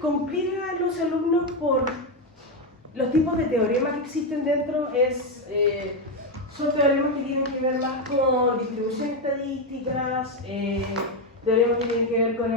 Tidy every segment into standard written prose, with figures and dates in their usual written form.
cumplir a los alumnos por los tipos de teoremas que existen dentro. Son teoremas que tienen que ver más con distribuciones estadísticas, teoremas que tienen que ver con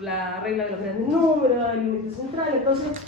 la regla de los grandes números, el límite central. Entonces,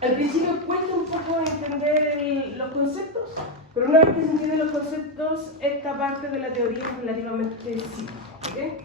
al principio cuesta un poco entender los conceptos, pero una vez que se entienden los conceptos, esta parte de la teoría es relativamente simple. ¿Okay?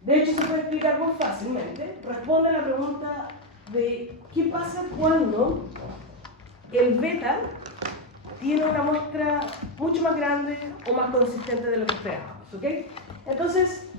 De hecho, se puede explicar muy fácilmente. Responde a la pregunta de qué pasa cuando el beta tiene una muestra mucho más grande o más consistente de lo que esperábamos. ¿Okay? Entonces,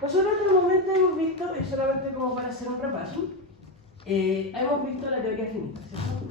nosotros hasta el momento hemos visto, y solamente como para hacer un repaso, hemos visto la teoría finita, ¿cierto?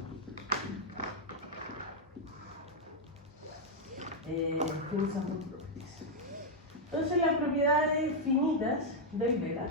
Entonces, las propiedades finitas del beta,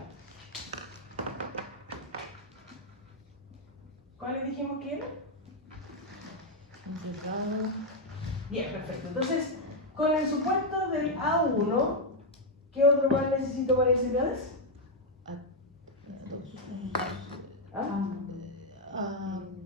¿cuáles dijimos que eran? Bien, perfecto. Entonces, con el supuesto del A1, ¿qué otro más necesito para integrar?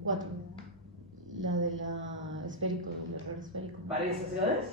A4. La de la esférico, el error esférico. ¿Varias ciudades?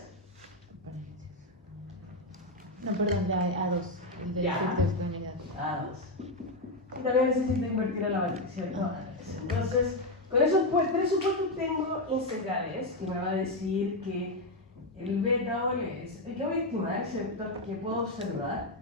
No, perdón, la A2. El de efecto de extrañidad. A2. Y también necesito invertir en la matriz, ¿cierto? Entonces, con esos tres supuestos tengo integrales que me va a decir que el beta OL es el que voy a estimar, el sector que puedo observar,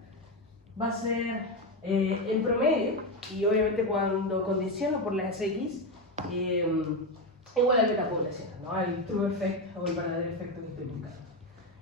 va a ser en promedio, y obviamente cuando condiciono por las X, igual al beta poblacional, ¿no? Al true effect o el verdadero efecto que estoy buscando.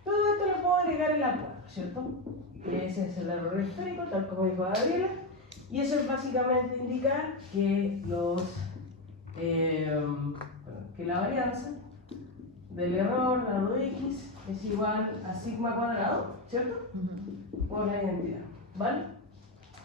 Todo esto lo puedo agregar en la prueba, ¿cierto? Que ese es el error histórico, tal como dijo Gabriela, y eso es básicamente indicar que que la varianza del error dado x es igual a sigma cuadrado, ¿cierto? Por la identidad, ¿vale?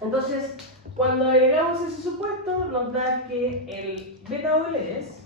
Entonces, cuando agregamos ese supuesto, nos da que el beta doble es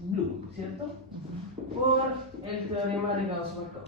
blue, ¿cierto? Por el teorema de Gauss-Markov.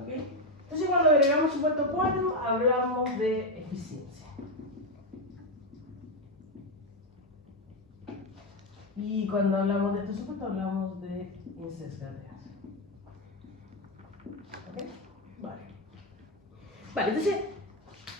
¿Ok? Entonces, cuando agregamos supuesto 4, hablamos de eficiencia. Y cuando hablamos de este supuesto, hablamos de insensatez. ¿Ok? Vale. Vale, entonces,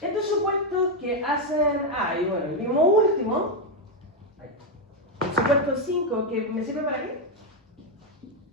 estos supuestos que hacen. Y bueno, el mismo último, el supuesto 5, que me sirve para qué?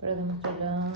Para demostrar la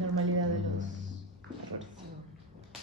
normalidad de los errores.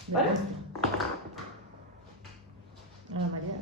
¿Vale? La normalidad.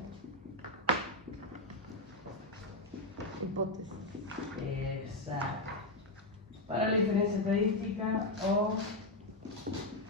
Hipótesis. Exacto. Para la diferencia estadística o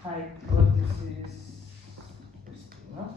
hipótesis, ¿no?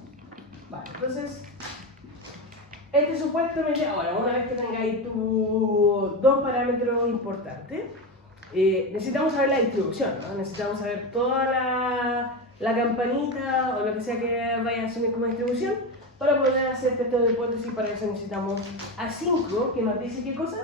Vale, entonces, este supuesto me lleva, bueno, una vez que tengáis tus dos parámetros importantes, necesitamos saber la distribución, ¿no? Necesitamos saber toda la campanita o lo que sea que vaya a asumir como distribución para poder hacer testeo de hipótesis. Para eso necesitamos A5, que nos dice qué cosa,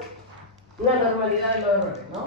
la normalidad de los errores, ¿no?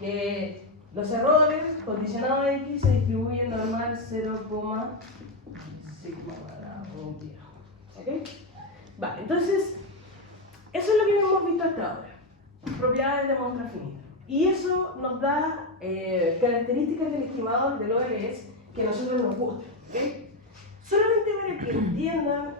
Que los errores condicionados a X se distribuyen normal 0, sigma cuadrado viejo. ¿Ok? Vale, entonces, eso es lo que hemos visto hasta ahora. Propiedades de muestra finita. Y eso nos da características del estimador del OLS que a nosotros nos gustan. ¿Okay? Solamente para que entiendan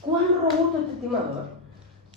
cuán robusto es este estimador,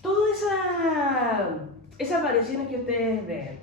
todas esas variaciones que ustedes ven,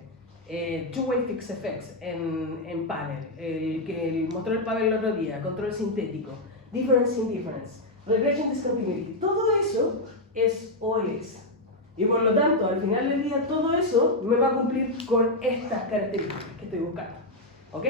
two-way fixed effects en panel, el que mostró el Pavel el otro día, control sintético, difference indifference, regression discontinuity, todo eso es OLS. Y por lo tanto, al final del día, todo eso me va a cumplir con estas características que estoy buscando. ¿Ok?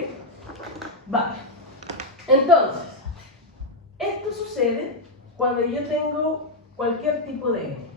Vale. Entonces, esto sucede cuando yo tengo cualquier tipo de N.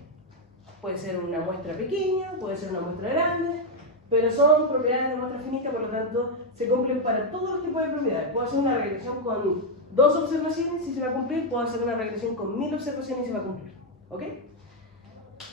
Puede ser una muestra pequeña, puede ser una muestra grande, pero son propiedades de muestra finita, por lo tanto, se cumplen para todos los tipos de propiedades. Puedo hacer una regresión con 2 observaciones y se va a cumplir, puedo hacer una regresión con 1000 observaciones y se va a cumplir. ¿Ok?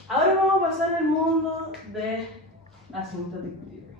Ahora vamos a pasar al mundo de asymptotic theory.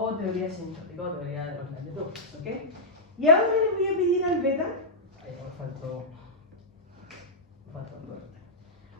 o teoría asintótica o teoría de los grandes números, ¿ok? Y ahora le voy a pedir al beta, ahí me faltó un corte.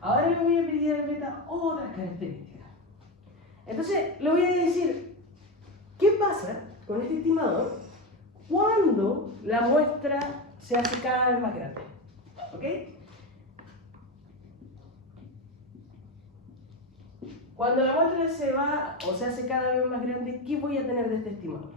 Ahora le voy a pedir al beta otras características. Entonces le voy a decir, ¿qué pasa con este estimador cuando la muestra se hace cada vez más grande? ¿Ok? Cuando la muestra se va o se hace cada vez más grande, ¿qué voy a tener de este estimador?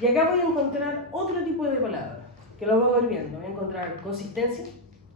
Y acá voy a encontrar otro tipo de palabras, que lo voy a ir viendo. Voy a encontrar consistencia,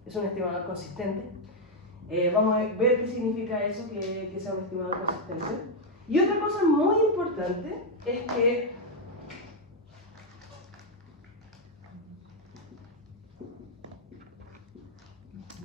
es un estimador consistente. Vamos a ver qué significa eso, que sea un estimador consistente. Y otra cosa muy importante es que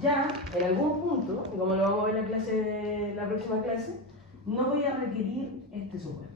ya en algún punto, y como lo vamos a ver en la próxima clase, no voy a requerir este supuesto.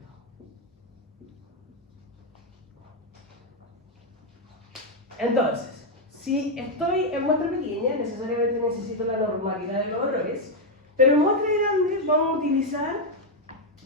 Entonces, si estoy en muestra pequeña, necesariamente necesito la normalidad de los errores, pero en muestra grande vamos a utilizar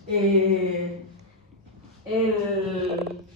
el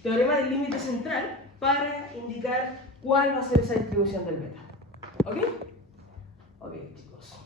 teorema del límite central para indicar cuál va a ser esa distribución del beta. ¿Ok? Ok, chicos.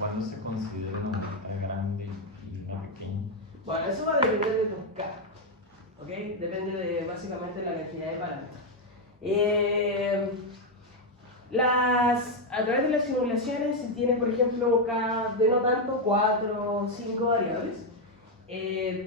¿Cuándo se considera una muestra grande y una pequeña? Bueno, eso va a depender de tu K. ¿Ok? Depende de básicamente la cantidad de parámetros. A través de las simulaciones, si tienes, por ejemplo, un K de no tanto, 4 o 5 variables,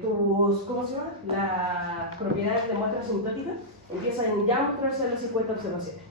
¿cómo se llama? Las propiedades de muestra asintótica empiezan ya a mostrarse a las 50 observaciones.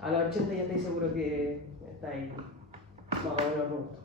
A los 80 ya estoy seguro que está ahí más o menos robusto.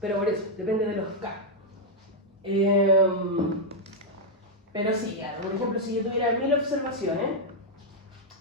Pero por eso, depende de los K. Pero sí, por ejemplo, si yo tuviera 1000 observaciones,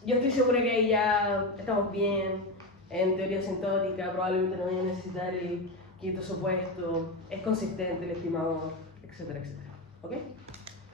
yo estoy segura que ahí ya estamos bien. En teoría asintótica probablemente no voy a necesitar el quinto supuesto, es consistente el estimador, etcétera, etcétera. ¿Ok?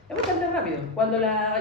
Es bastante rápido. Y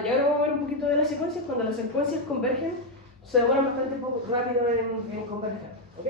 ahora vamos a ver un poquito de las secuencias. Cuando las secuencias convergen, se demoran bastante poco rápido en converger. ¿Ok?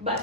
Vale.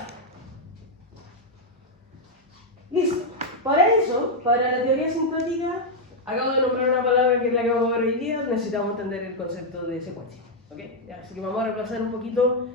Listo. Para eso, para la teoría asintótica, acabo de nombrar una palabra que es la que vamos a ver hoy día. Necesitamos entender el concepto de secuencia. ¿Ok? Así que vamos a repasar un poquito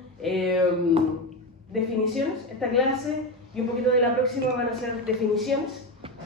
definiciones. Esta clase y un poquito de la próxima van a ser definiciones.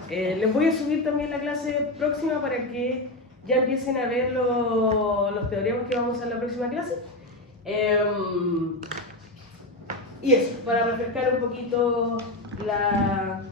Les voy a subir también la clase próxima para que ya empiecen a ver los teoremas que vamos a hacer en la próxima clase. Y eso, para refrescar un poquito la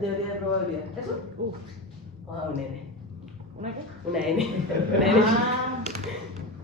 teoría de probabilidad. ¿Eso? Ah, un N. ¿Una qué? Una N. Una N.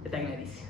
Está clarísimo.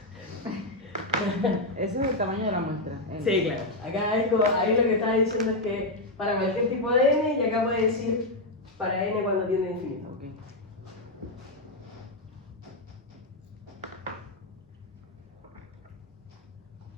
Ese es el tamaño de la muestra. Sí, claro. Acá es como, ahí lo que estaba diciendo es que para cualquier tipo de N, y acá puede decir para N cuando tiende a infinito. Ok.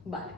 Vale.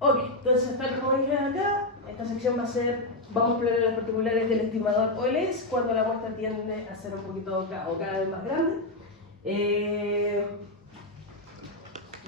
Ok, entonces tal como dije acá, esta sección va a ser, vamos a explorar las particulares del estimador OLS cuando la muestra tiende a ser un poquito o cada vez más grande.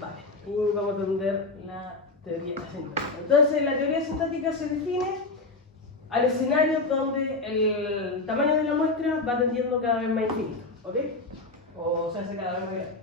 Vale, y vamos a entender la teoría asintótica. Entonces la teoría asintótica se define al escenario donde el tamaño de la muestra va tendiendo cada vez más infinito, ¿ok? O se hace cada vez más grande.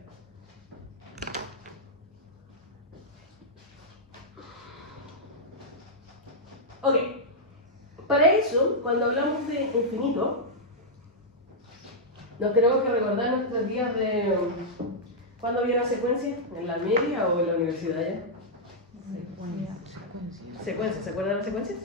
Ok, para eso, cuando hablamos de infinito, nos tenemos que recordar nuestros días de... ¿Cuándo había una secuencia? ¿En la media o en la universidad ya? Secuencia, ¿se acuerdan de las secuencias?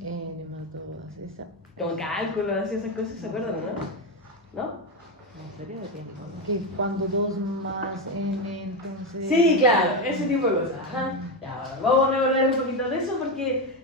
N más 2, esa. Como cálculos, así esas cosas, ¿se acuerdan o no? ¿No? ¿En serio de tiempo? Que cuando 2 más N, entonces. Sí, claro, ese tipo de cosas. Ajá. Ya, ahora vamos a recordar un poquito de eso porque,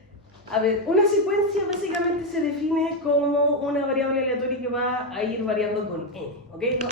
a ver, una secuencia básicamente se define como una variable aleatoria que va a ir variando con n, ¿ok? No.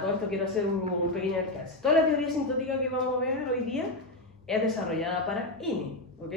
Todo esto quiero hacer un pequeño alcance. Toda la teoría asintótica que vamos a ver hoy día es desarrollada para n, ¿ok?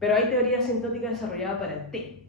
Pero hay teoría asintótica desarrollada para t.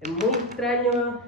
Es muy extraño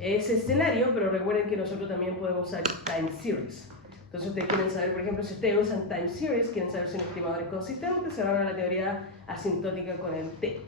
ese escenario, pero recuerden que nosotros también podemos usar time series. Entonces ustedes quieren saber, por ejemplo, si ustedes usan time series, quieren saber si un estimador es consistente, se van a la teoría asintótica con el t.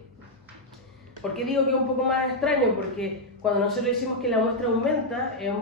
¿Por qué digo que es un poco más extraño? Porque cuando nosotros decimos que la muestra aumenta, es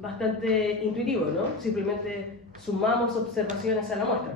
bastante intuitivo, ¿no? Simplemente sumamos observaciones a la muestra.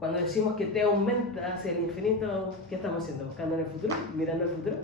Cuando decimos que t aumenta hacia el infinito, ¿qué estamos haciendo? ¿Buscando en el futuro? ¿Mirando al futuro?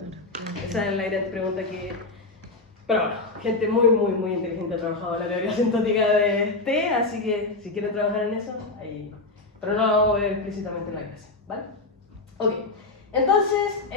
Esa es la gran pregunta que... Pero bueno, gente muy inteligente ha trabajado en la teoría asintótica de t, así que si quieren trabajar en eso, ahí... Pero no lo vamos a ver explícitamente en la clase, ¿vale? Ok, entonces,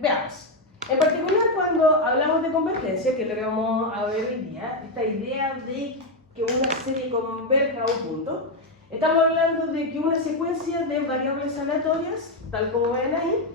veamos. En particular, cuando hablamos de convergencia, que es lo que vamos a ver hoy día, esta idea de que una serie converja a un punto, estamos hablando de que una secuencia de variables aleatorias, tal como ven ahí,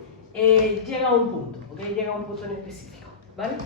llega a un punto, ¿ok? Llega a un punto en específico, ¿vale?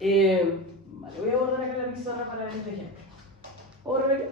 Vale, voy a borrar acá la pizarra para ver este ejemplo. ¿Borro acá?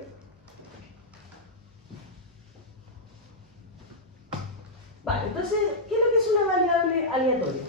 Vale, entonces, ¿qué es lo que es una variable aleatoria?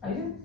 ¿Alguien?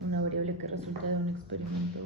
Una variable que resulta de un experimento.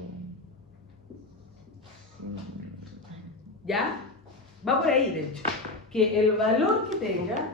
¿Ya? Va por ahí, de hecho. Que el valor que tenga,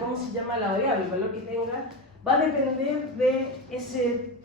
¿cómo se llama la variable? El valor que tenga va a depender de ese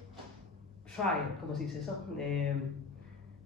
trial, ¿cómo se dice eso? De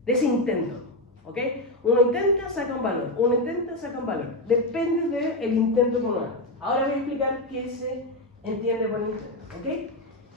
ese intento, ¿ok? Uno intenta, saca un valor. Uno intenta, saca un valor. Depende del intento que uno haga. Ahora voy a explicar qué se entiende por intento, ¿ok?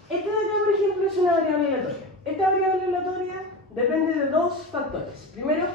Esta de acá, por ejemplo, es una variable aleatoria. Esta variable aleatoria depende de dos factores. Primero,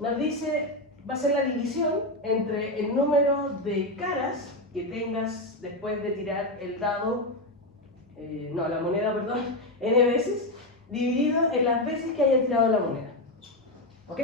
nos dice, va a ser la división entre el número de caras que tengas después de tirar el dado, la moneda, perdón, n veces, dividido en las veces que haya tirado la moneda. ¿Ok?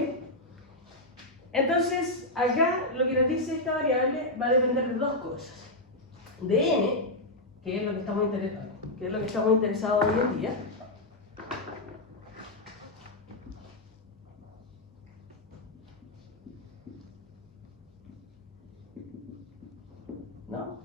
Entonces, acá lo que nos dice esta variable va a depender de dos cosas. De n, que es lo que estamos interesados hoy en día, ¿no?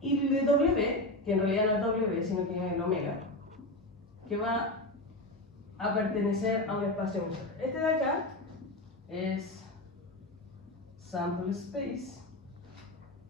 Y de w, que en realidad no es w, sino que es el omega, que va a pertenecer a un espacio mucho. Este de acá es sample space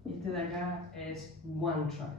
y este de acá es one trial.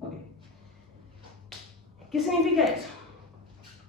Ok. ¿Qué significa eso?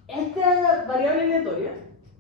Esta variable aleatoria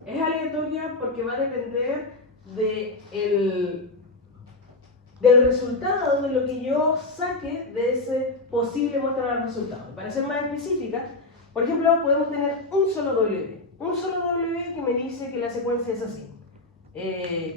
es aleatoria porque va a depender del resultado de lo que yo saque de ese posible muestra de resultado. Para ser más específica, por ejemplo, podemos tener un solo W. Un solo W que me dice que la secuencia es así.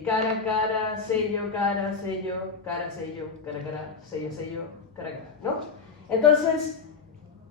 Cara, cara, sello, cara, sello, cara, sello, cara, cara, sello, sello, cara, cara, ¿no? Entonces,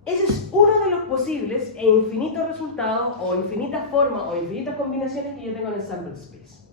ese es uno de los posibles e infinitos resultados, o infinitas formas, o infinitas combinaciones que yo tengo en el sample space.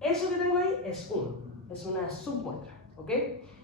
Eso que tengo ahí es uno, es una submuestra, ¿ok?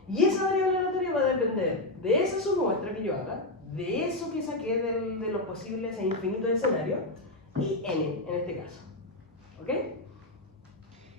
Y esa variable aleatoria va a depender de esa submuestra que yo haga, de eso que saqué de los posibles e infinitos escenarios, y n en este caso, ¿ok?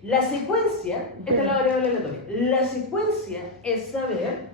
La secuencia, esta es la variable aleatoria, la secuencia es saber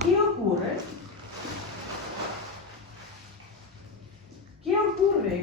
qué ocurre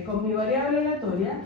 con mi variable aleatoria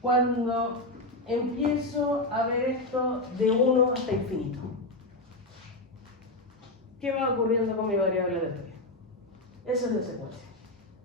cuando empiezo a ver esto de 1 hasta infinito. ¿Qué va ocurriendo con mi variable aleatoria? Esa es la secuencia.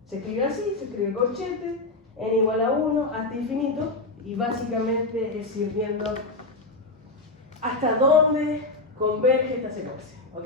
Se escribe así, se escribe corchete, n igual a 1 hasta infinito, y básicamente es ir viendo hasta dónde converge esta secuencia, ¿ok?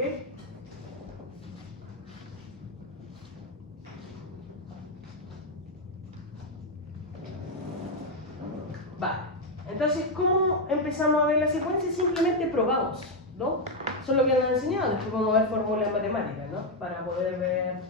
Vale, entonces, ¿cómo empezamos a ver la secuencia? Simplemente probamos, ¿no? Eso es lo que nos han enseñado, después vamos a ver fórmulas matemáticas, ¿no? Para poder ver...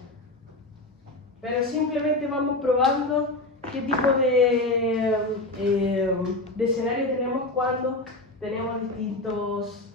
Pero simplemente vamos probando qué tipo de escenario tenemos cuando tenemos distintos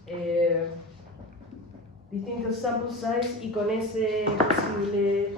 sample size y con ese posible...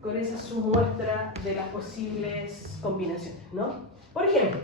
con esa submuestra de las posibles combinaciones, ¿no? Por ejemplo,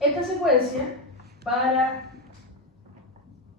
esta secuencia para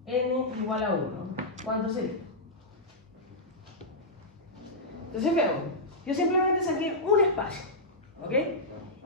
n igual a 1, ¿cuánto sería? Entonces, ¿qué hago? Yo simplemente saqué un espacio, ¿ok?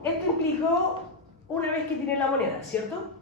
Esto implicó una vez que tiré la moneda, ¿cierto?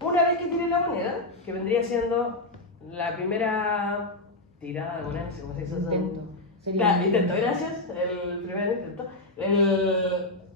Una vez que tiré la moneda, que vendría siendo la primera tirada de moneda, ¿cómo se dice eso? Intento. Claro, intento, gracias. El primer intento.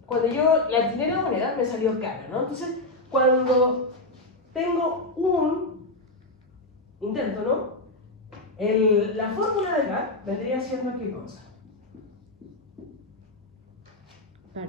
Cuando yo la tiré la moneda, me salió cara, ¿no? Entonces, cuando tengo un intento, ¿no? La fórmula de acá vendría siendo ¿qué cosa? Cara.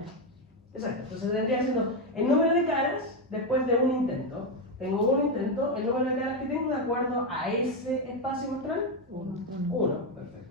Exacto. Entonces vendría siendo el número de caras después de un intento. Tengo un intento, el número de caras que tengo de acuerdo a ese espacio muestral, 1. Perfecto.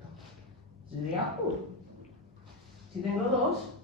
Sería 1. Si tengo 2,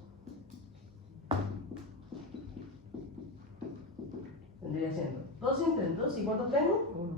vendría siendo 2 intentos. ¿Y cuántos tengo?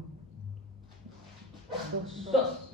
2. 2.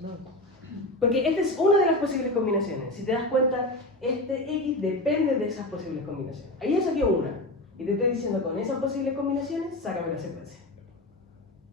Porque esta es una de las posibles combinaciones. Si te das cuenta, este X depende de esas posibles combinaciones. Ahí yo saqué una. Y te estoy diciendo, con esas posibles combinaciones, sácame la secuencia.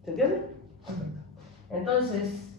¿Se entiende? Entonces,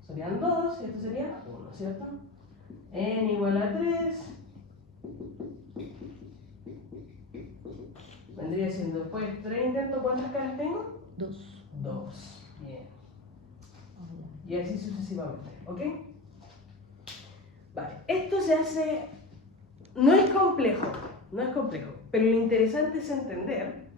serían 2 y esto sería 1, ¿cierto? N igual a 3. Vendría siendo después 3 intentos. ¿Cuántas caras tengo? 2. 2. Bien. Y así sucesivamente, ¿ok? Vale, esto se hace... No es complejo, pero lo interesante es entender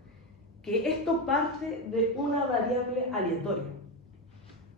que esto parte de una variable aleatoria.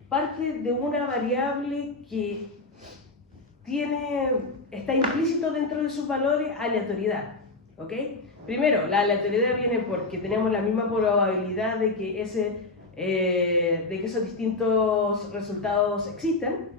Parte de una variable que está implícito dentro de sus valores aleatoriedad, ¿ok? Primero, la aleatoriedad viene porque tenemos la misma probabilidad de que esos distintos resultados existan.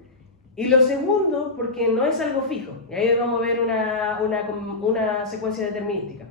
Y lo segundo, porque no es algo fijo. Y ahí vamos a ver una secuencia determinística.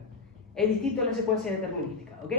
Es distinto a la secuencia determinística, ¿ok?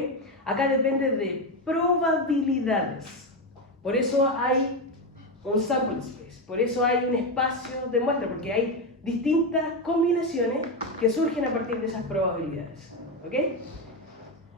Acá depende de probabilidades. Por eso hay un sample space. Por eso hay un espacio de muestra, porque hay distintas combinaciones que surgen a partir de esas probabilidades, ¿ok?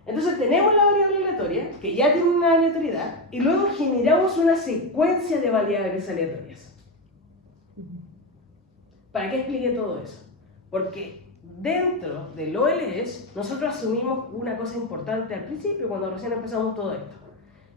Entonces tenemos la variable aleatoria, que ya tiene una aleatoriedad, y luego generamos una secuencia de variables aleatorias. ¿Para qué expliqué todo eso? Porque dentro del OLS nosotros asumimos una cosa importante al principio, cuando recién empezamos todo esto,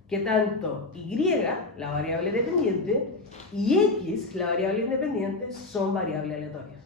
que tanto Y, la variable dependiente, y X, la variable independiente, son variables aleatorias.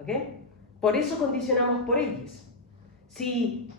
¿Ok? Por eso condicionamos por X. Si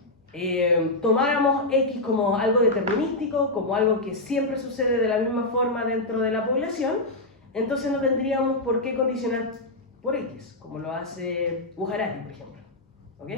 tomáramos X como algo determinístico, como algo que siempre sucede de la misma forma dentro de la población, entonces no tendríamos por qué condicionar por X, como lo hace Bujarati, por ejemplo. ¿Ok?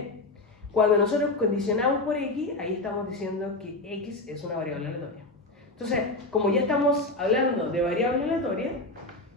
Cuando nosotros condicionamos por X, ahí estamos diciendo que X es una variable aleatoria. Entonces, como ya estamos hablando de variable aleatoria,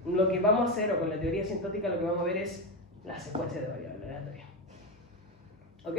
lo que vamos a hacer, o con la teoría sintótica, lo que vamos a ver es la secuencia de variable aleatoria. ¿Ok?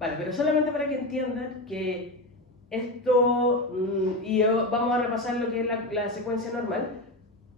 Vale, pero solamente para que entiendan que esto, vamos a repasar lo que es la secuencia normal,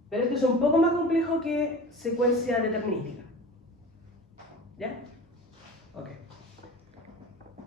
pero esto es un poco más complejo que secuencia determinística. ¿Ya? Ok.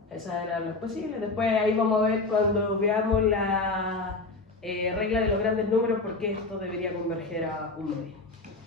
Esas eran las posibles. Después ahí vamos a ver cuando veamos la regla de los grandes números por qué esto debería converger a un medio.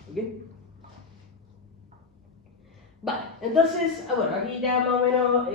¿Ok? Vale, entonces, bueno, aquí ya más o menos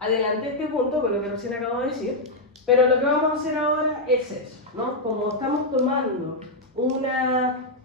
adelanté este punto con lo que recién acabo de decir, pero lo que vamos a hacer ahora es eso, ¿no? Como estamos tomando una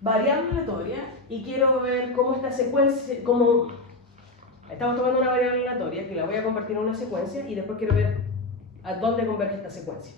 variable aleatoria y quiero ver cómo esta secuencia, estamos tomando una variable aleatoria que la voy a convertir en una secuencia y después quiero ver a dónde converge esta secuencia.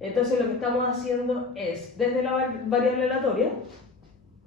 Entonces lo que estamos haciendo es, desde la variable aleatoria,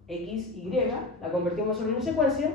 X, Y, la convertimos en una secuencia,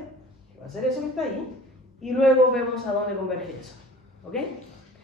que va a ser eso que está ahí, y luego vemos a dónde converge eso. ¿Ok?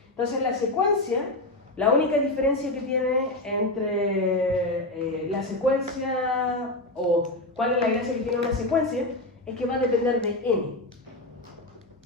Entonces la secuencia La única diferencia que tiene entre la secuencia, o cuál es la gracia que tiene una secuencia, es que va a depender de n.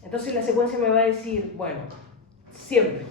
Entonces la secuencia me va a decir, bueno, siempre,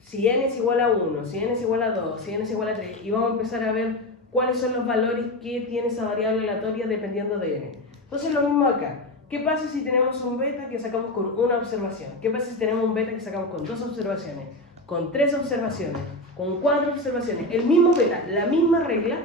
si n es igual a 1, si n es igual a 2, si n es igual a 3, y vamos a empezar a ver cuáles son los valores que tiene esa variable aleatoria dependiendo de n. Entonces lo mismo acá. ¿Qué pasa si tenemos un beta que sacamos con una observación? ¿Qué pasa si tenemos un beta que sacamos con 2 observaciones? Con 3 observaciones, con 4 observaciones, el mismo beta, la misma regla,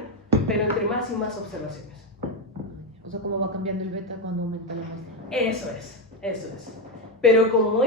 pero entre más y más observaciones. O sea, ¿cómo va cambiando el beta cuando aumenta la muestra? Eso es. Pero como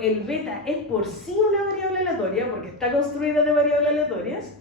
el beta es por sí una variable aleatoria, porque está construida de variables aleatorias,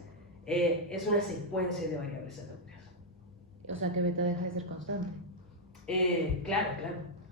es una secuencia de variables aleatorias. O sea, que beta deja de ser constante. Claro.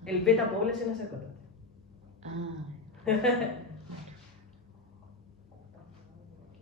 El beta población es el constante. Ah.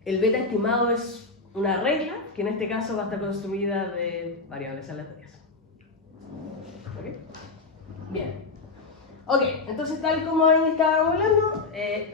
El beta estimado es una regla que en este caso va a estar construida de variables aleatorias. ¿Ok? Bien. Ok, entonces tal como ahí estaba hablando,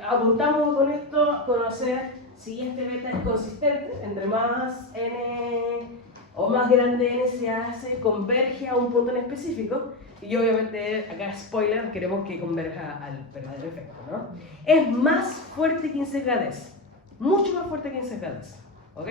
apuntamos con esto a conocer si este beta es consistente. Entre más n o más grande n se hace, converge a un punto en específico. Y obviamente, acá spoiler, queremos que converja al verdadero efecto, ¿no? Es más fuerte que insensatez. Mucho más fuerte que insensatez, ¿ok?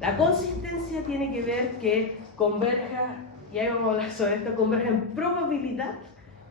La consistencia tiene que ver que converja, y ahí vamos a hablar sobre esto, converge en probabilidad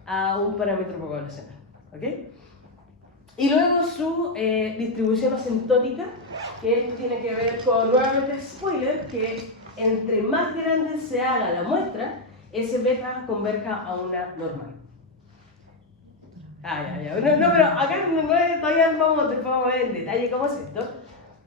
a un parámetro poblacional, ¿ok? Y luego su distribución asintótica, que esto tiene que ver con, nuevamente spoiler, que entre más grande se haga la muestra, ese beta converja a una normal. Ya. No, pero acá todavía vamos a ver en detalle cómo es esto.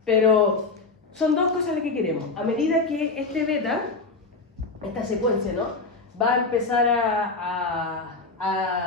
Pero son dos cosas las que queremos. A medida que este beta, esta secuencia, ¿no? Va a empezar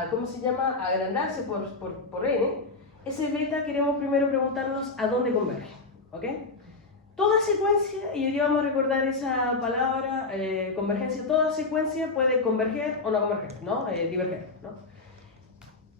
¿cómo se llama? A agrandarse por n. Ese beta queremos primero preguntarnos a dónde converge. ¿Ok? Toda secuencia, y hoy día vamos a recordar esa palabra, convergencia, toda secuencia puede converger o no converger, ¿no? Diverger, ¿no?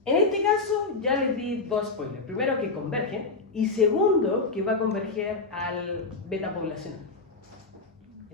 En este caso ya les di dos spoilers. Primero que converge y segundo que va a converger al beta poblacional.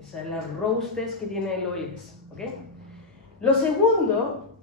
Esa es la Rose test que tiene el OLS, ¿ok? Lo segundo,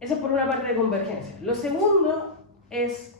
eso es por una parte de convergencia. Lo segundo es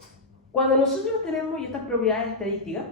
cuando nosotros tenemos, y estas propiedades estadísticas,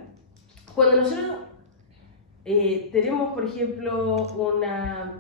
cuando nosotros tenemos, por ejemplo,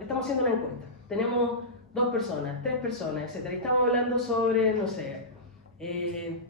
estamos haciendo una encuesta, tenemos 2 personas, 3 personas, etc. Y estamos hablando sobre, no sé,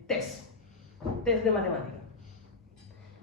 test de matemática.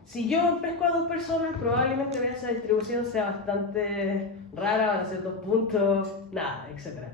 Si yo pesco a 2 personas, probablemente esa distribución sea bastante rara, van a ser 2 puntos, nada, etc.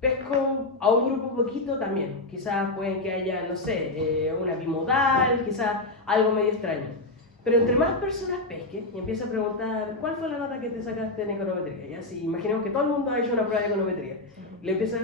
Pesco a un grupo poquito también, quizás pueden que haya, no sé, una bimodal, quizás algo medio extraño. Pero entre más personas pesquen y empieza a preguntar ¿cuál fue la nota que te sacaste en econometría? Ya, si imaginemos que todo el mundo ha hecho una prueba de econometría, le empieza,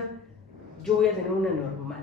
yo voy a tener una normal,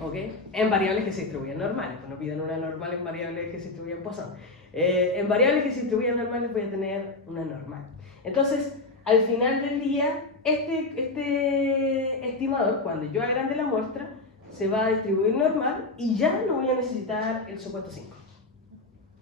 ¿ok? En variables que se distribuyen normales, no piden una normal en variables que se distribuyen Poisson. En variables que se distribuyen normales voy a tener una normal. Entonces, al final del día, este estimador, cuando yo agrande la muestra, se va a distribuir normal y ya no voy a necesitar el supuesto 5.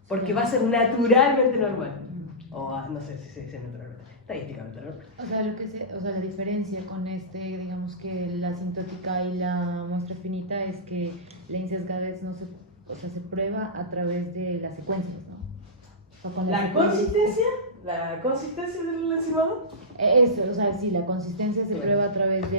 Porque va a ser naturalmente normal. O no sé si se dice naturalmente, estadísticamente normal. O sea, la diferencia con digamos que la asintótica y la muestra finita es que la insensatez se prueba a través de las secuencias, ¿no? O ¿La consistencia? ¿La consistencia del ensimado? Eso, o sea, sí, la consistencia se prueba a través de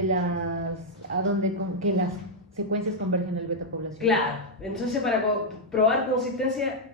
que las secuencias convergen al beta población. Claro, entonces para probar consistencia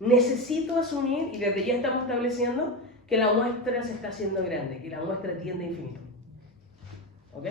necesito asumir, y desde ya estamos estableciendo, que la muestra se está haciendo grande, que la muestra tiende a infinito. ¿Ok?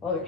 Ok.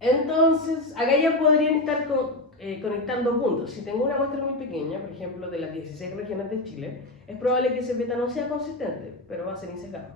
Entonces, acá ya podrían estar conectando puntos. Si tengo una muestra muy pequeña, por ejemplo, de las 16 regiones de Chile, es probable que ese beta no sea consistente, pero va a ser insecado.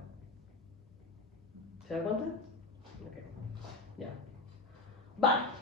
¿Se da cuenta? Ok. Ya. Vale.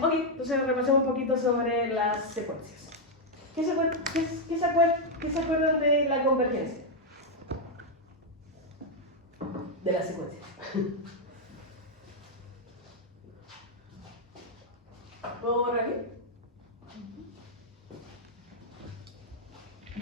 Ok, entonces repasemos un poquito sobre las secuencias. ¿Qué se acuerdan de la convergencia? De las secuencias. ¿Puedo borrar aquí?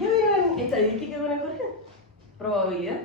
¿Ya vieron estadística con el Jorge? Probabilidad.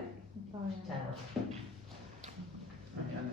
Ya no.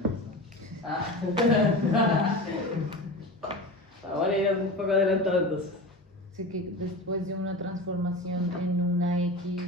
Ah. Vamos a ir un poco adelantado entonces. Así que después de una transformación en una X,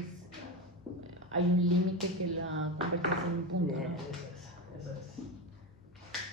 hay un límite que la convierte en un punto, Bien, ¿no? eso es.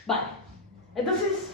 Vale, entonces,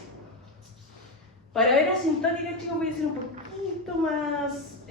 para ver asintótica, chicos, voy a ser un poquito más,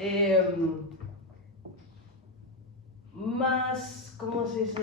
¿cómo se dice?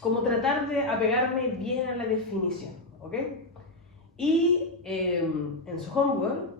Como tratar de apegarme bien a la definición, ¿ok? Y en su homework,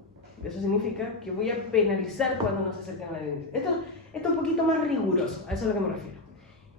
eso significa que voy a penalizar cuando no se acercan a la definición. Esto es un poquito más riguroso, a eso es a lo que me refiero.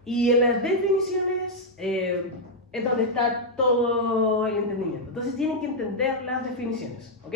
Y en las definiciones es donde está todo el entendimiento. Entonces tienen que entender las definiciones, ¿ok?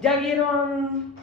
Ya vieron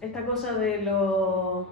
esta cosa de los...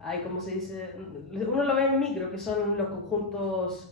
Ay, ¿cómo se dice? Uno lo ve en micro, que son los conjuntos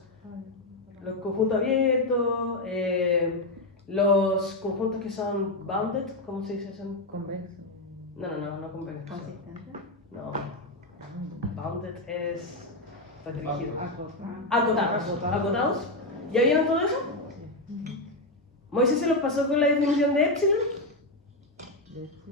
abiertos, los conjuntos que son bounded, ¿cómo se dice? Son... Convexo. No convexos. ¿Consistente? No, bounded es restringido. Acotados. Acotados. ¿Ya vieron todo eso? ¿Moisés se los pasó con la definición de epsilon?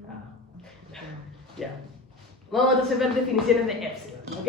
Ah, ya. Vamos entonces a ver definiciones de epsilon, ¿ok?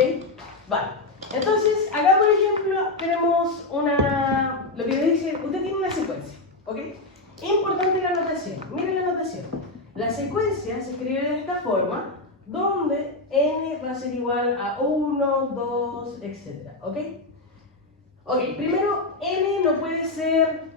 Vale. Entonces, acá por ejemplo tenemos lo que dice, usted tiene una secuencia, ¿ok? Importante la notación, miren la notación. La secuencia se escribe de esta forma, donde n va a ser igual a 1, 2, etc. ¿Ok? Ok, primero n no puede ser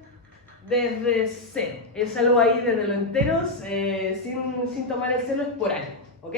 desde 0. Es algo ahí desde los enteros, sin tomar el celo es por algo. ¿Ok?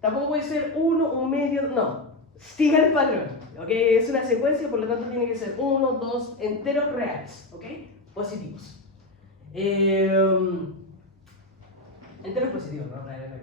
Tampoco puede ser 1, un medio, no. Siga el patrón. ¿Ok? Es una secuencia, por lo tanto tiene que ser 1, 2 enteros reales. ¿Ok? Positivos. Enteros positivos, no reales.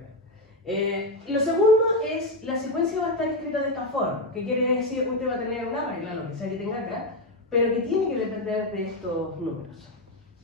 Y lo segundo es, la secuencia va a estar escrita de esta forma, que quiere decir que usted va a tener una regla, lo que sea que tenga acá, pero que tiene que depender de estos números.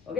¿Ok?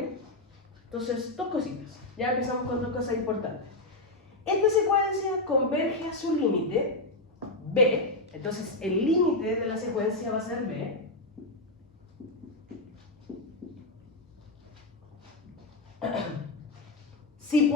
Entonces, dos cositas. Ya empezamos con dos cosas importantes. Esta secuencia converge a su límite, B, entonces el límite de la secuencia va a ser B. Si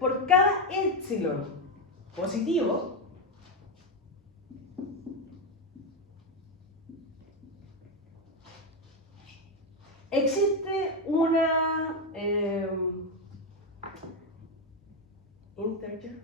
por cada epsilon positivo, existe una integer,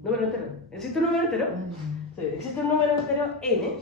número entero. ¿Existe un número entero? Sí, existe un número entero n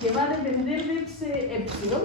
que va a depender de ese epsilon,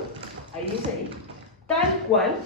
ahí dice ahí, tal cual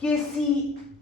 que si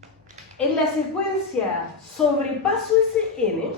en la secuencia sobrepaso ese n,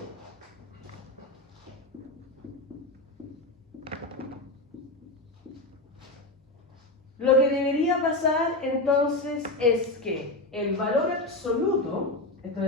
lo que debería pasar entonces es que el valor absoluto, esto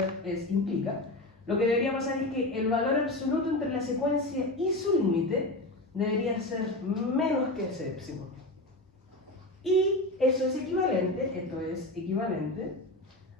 implica, lo que debería pasar es que el valor absoluto entre la secuencia y su límite debería ser menos que ese epsilon. Y eso es equivalente, esto es equivalente,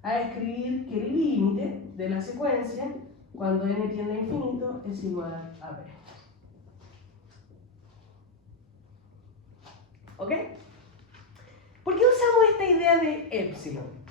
a escribir que el límite de la secuencia, cuando n tiende a infinito, es igual a b. ¿Ok? ¿Por qué usamos esta idea de epsilon?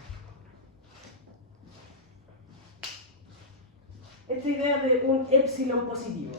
Esta idea de un epsilon positivo.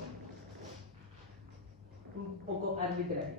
Un poco arbitrario.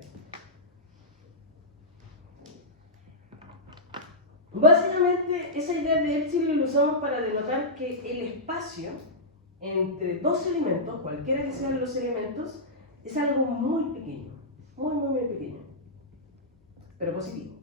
Básicamente, esa idea de epsilon lo usamos para denotar que el espacio entre dos elementos, cualquiera que sean los elementos, es algo muy pequeño. Muy pequeño. Pero positivo.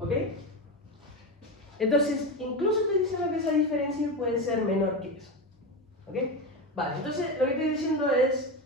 ¿Ok? Entonces, incluso estoy diciendo que esa diferencia puede ser menor que eso. ¿Ok? Vale, entonces lo que estoy diciendo es,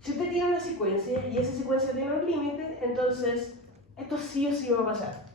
si usted tiene una secuencia y esa secuencia tiene un límite, entonces esto sí o sí va a pasar.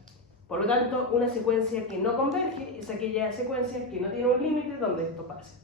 Por lo tanto, una secuencia que no converge es aquella secuencia que no tiene un límite donde esto pase.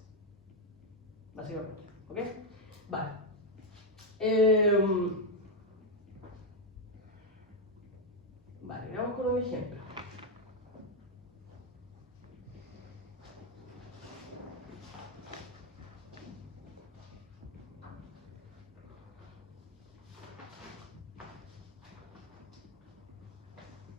Básicamente, ¿ok? Vale. Vale, vamos con un ejemplo.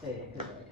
Sí, está bien.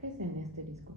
¿Qué es en este disco?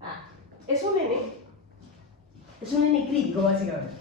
Ah, es un n crítico básicamente.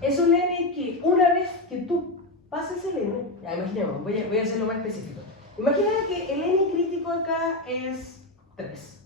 Es un n que una vez que tú pases el n, ya imaginemos, voy a hacerlo más específico. Imagina que el n crítico acá es 3.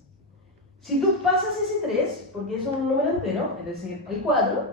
Si tú pasas ese 3, porque es un número entero, es decir, el 4,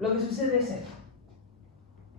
lo que sucede es esto.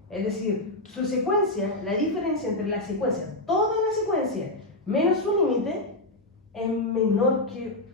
Es decir, su secuencia, la diferencia entre la secuencia, toda la secuencia, menos su límite, es menor que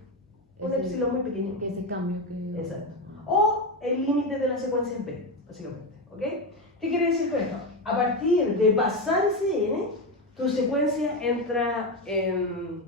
un Es el- epsilon muy pequeño. Que ese cambio que... Exacto. O el límite de la secuencia es b, básicamente. ¿Ok? ¿Qué quiere decir con esto? A partir de pasar ese n, tu secuencia entra en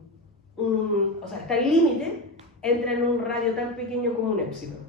un... O sea, está el límite, entra en un radio tan pequeño como un epsilon.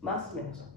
Más o menos.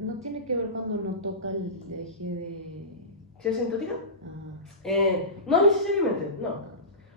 No tiene que ver cuando no toca el eje de... ¿Sí es asintótica? Ah, No necesariamente, no.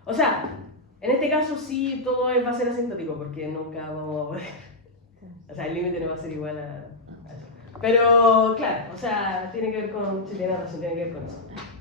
O sea, en este caso sí todo va a ser asintótico porque nunca vamos a poder. O sea, el límite no va a ser igual a eso. Pero claro, o sea, tiene que ver con. Si tiene razón, tiene que ver con eso.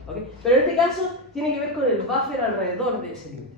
¿Ok? Pero en este caso tiene que ver con el buffer alrededor de ese límite.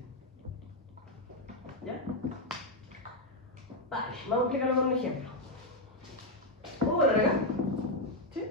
¿Ya? Vale, vamos a explicarlo con un ejemplo. ¿Puedo volver acá? ¿Sí?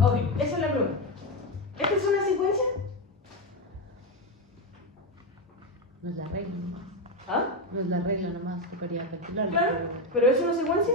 Ok, esa es la pregunta. ¿Esta es una secuencia? no es la regla nomás. ¿Ah? No es la regla nomás, tocaría calcularlo. Claro, pero ¿es una secuencia?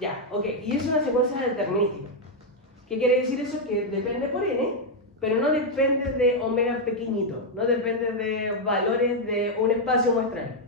Ya, ok, y es una secuencia determinística. ¿Qué quiere decir eso? Que depende por n, pero no depende de omega pequeñito, no depende de valores de un espacio muestral.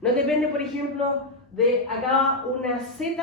No depende, por ejemplo, de acá una z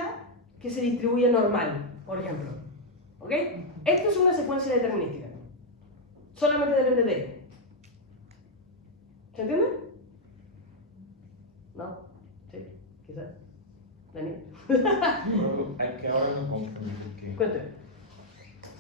que se distribuye normal, por ejemplo. ¿Ok? Esto es una secuencia determinística. Solamente depende de n. ¿Se entiende? ¿No? Sí, quizás. Daniel. Pero hay que ahora me confundí porque Cuéntame.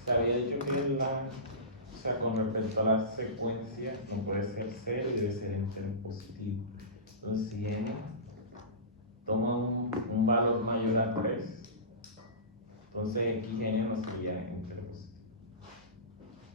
se había dicho que o sea, con respecto a la secuencia no puede ser cero y debe ser entero positivo. Entonces si n toma un valor mayor a 3, entonces x n no sería entero positivo.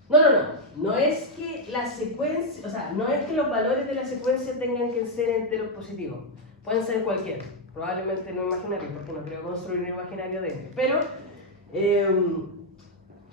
No. No es que la secuencia, o sea, no es que los valores de la secuencia tengan que ser enteros positivos. Pueden ser cualquiera. Probablemente no imaginario, porque no creo construir un imaginario de n. Pero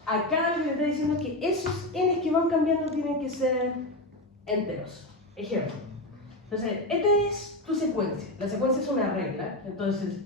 acá lo que te está diciendo es que esos n's que van cambiando tienen que ser enteros. Ejemplo. Entonces, esta es tu secuencia. La secuencia es una regla. Entonces,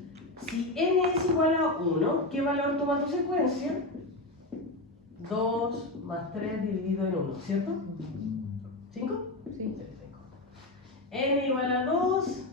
si n es igual a 1, ¿qué valor toma tu secuencia? 2 más 3 dividido en 1, ¿cierto? ¿5? Sí. Sí, 5. N igual a 2,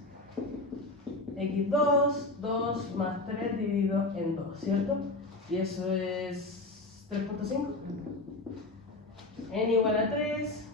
x2, 2 más 3 dividido en 2, ¿cierto? Y eso es 3.5. N igual a 3,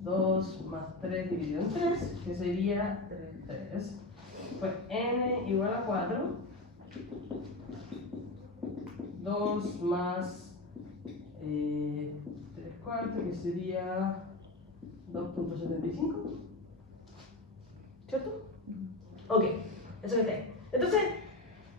2 más 3 dividido en 3, que sería 3. Pues n igual a 4. 2 más 3 cuartos, que sería 2.75. ¿Cierto? Ok, eso que está ahí. Entonces,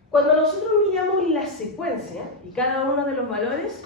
cuando nosotros miramos la secuencia y cada uno de los valores,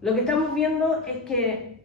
lo que estamos viendo es que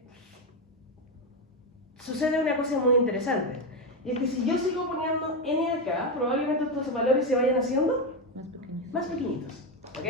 sucede una cosa muy interesante. Y es que si yo sigo poniendo n acá, probablemente estos valores se vayan haciendo Más pequeños. más pequeñitos, ¿ok?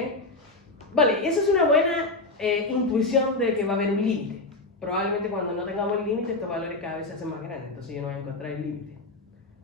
Vale, esa es una buena intuición de que va a haber un límite. Probablemente cuando no tengamos el límite, estos valores cada vez se hacen más grandes, entonces yo no voy a encontrar el límite,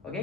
¿ok?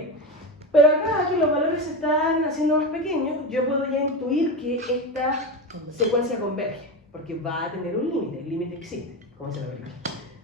Pero acá que los valores se están haciendo más pequeños, yo puedo ya intuir que esta secuencia converge, porque va a tener un límite, el límite existe, como dice la película.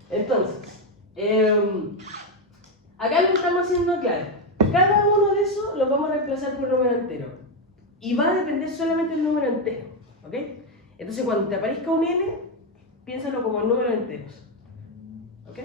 Entonces, acá lo que estamos haciendo, claro, cada uno de esos los vamos a reemplazar por un número entero, y va a depender solamente del número entero, ¿ok? Entonces cuando te aparezca un n, piénsalo como números enteros, ¿ok?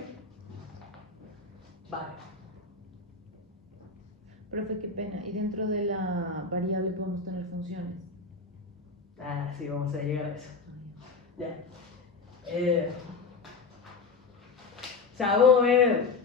Vale. Profe, qué pena. Y dentro de la variable podemos tener funciones. Ah, sí, vamos a llegar a eso. Ya. O sea, vamos a ver.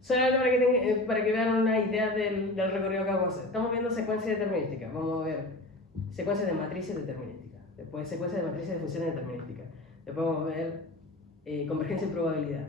Solamente para que vean una idea del recorrido que vamos a hacer. Estamos viendo secuencias determinísticas. Vamos a ver secuencias de matrices determinísticas. Después secuencias de matrices de funciones determinísticas. Después vamos a ver convergencia en probabilidad.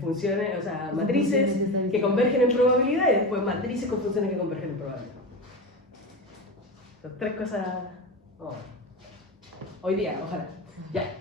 Funciones, o sea, matrices que convergen en probabilidad y después matrices con funciones que convergen en probabilidad. Son tres cosas. Oh. Hoy día, ojalá. Ya.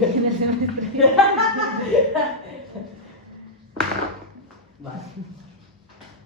En el semestre. Vale.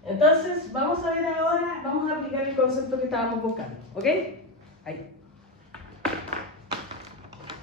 Entonces, vamos a ver ahora, vamos a aplicar el concepto que estábamos buscando, ¿ok? Ahí.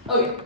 Ok.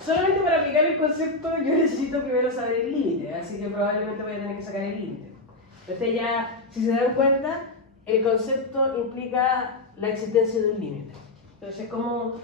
Solamente para aplicar el concepto yo necesito primero saber el límite, así que probablemente voy a tener que sacar el límite. Entonces ya, si se dan cuenta, el concepto implica la existencia de un límite. Entonces, como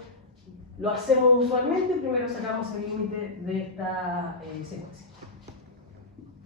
lo hacemos usualmente, primero sacamos el límite de esta secuencia.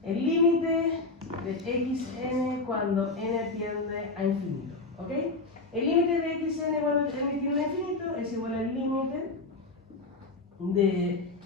El límite de xn cuando n tiende a infinito, ¿ok? El límite de xn cuando n tiende a infinito es igual al límite de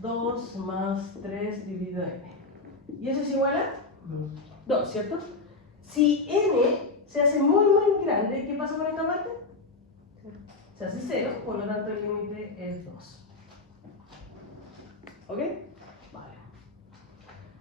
2 más 3 dividido n. ¿Y eso es igual a? 2, ¿cierto? Si n se hace muy grande, ¿qué pasa con esta parte? Se hace 0, por lo tanto el límite es 2. ¿Ok? Vale.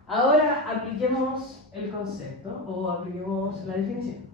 Ahora apliquemos el concepto o apliquemos la definición.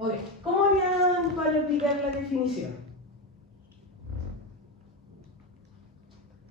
Ok, ¿cómo harían para aplicar la definición?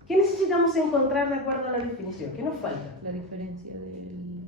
¿Qué necesitamos encontrar de acuerdo a la definición? ¿Qué nos falta? La diferencia del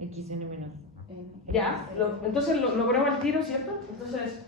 xn menos n. Ya, entonces lo ponemos al tiro, ¿cierto? Entonces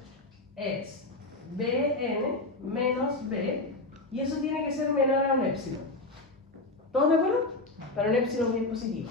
es bn menos b y eso tiene que ser menor a un épsilon. ¿Todos de acuerdo? Para un épsilon bien positivo.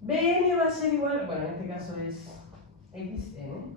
Bn va a ser igual, bueno, en este caso es xn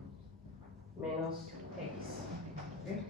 menos x. ¿Okay?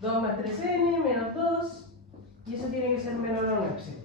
Dos más 3n menos 2 y eso tiene que ser menor a un épsilon.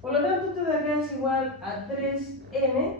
Por lo tanto, esto de acá es igual a 3n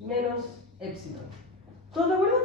menos épsilon. ¿Todos de acuerdo?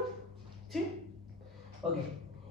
¿Sí? Ok.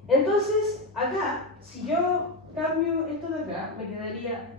Entonces, acá, si yo cambio esto de acá, me quedaría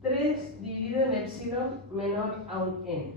3 dividido en épsilon menor a un n.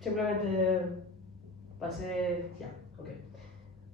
Simplemente pasé. Ya, ok.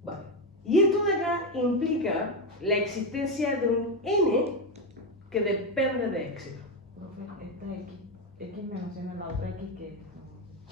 Vale. Y esto de acá implica la existencia de un n que depende de épsilon. Profe, esta x menos n, la otra x que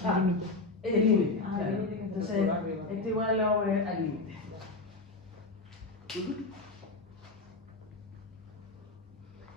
Ah, límite. el límite. Ah, el Claro. límite que se Entonces, pone arriba. esto igual le vamos a poner al límite.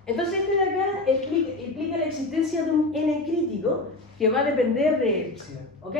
Entonces, este de acá implica la existencia de un n crítico que va a depender de épsilon. ¿Ok?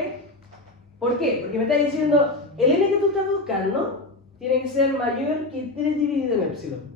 ¿Por qué? Porque me está diciendo, el n que tú estás buscando tiene que ser mayor que 3 dividido en epsilon.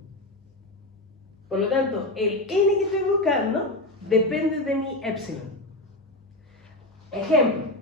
Por lo tanto, el n que estoy buscando depende de mi epsilon. Ejemplo.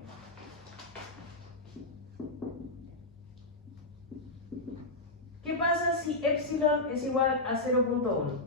¿Qué pasa si epsilon es igual a 0.1?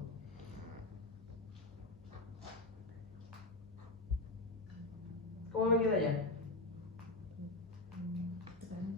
¿Cómo me queda ya?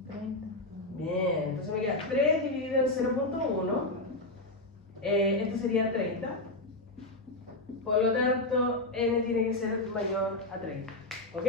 30. Bien, entonces me queda 3 dividido en 0.1. Esto sería 30. Por lo tanto, n tiene que ser mayor a 30. ¿Ok?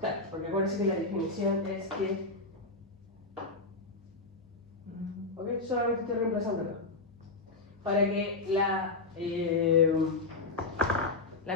Claro, porque acuérdense que la definición es que... ¿Ok? Solamente estoy reemplazando acá. Para que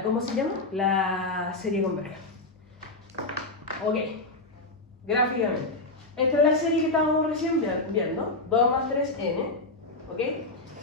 ¿cómo se llama? La serie converja. Ok, gráficamente. Esta es la serie que estábamos recién viendo, 2 más 3n, ¿ok?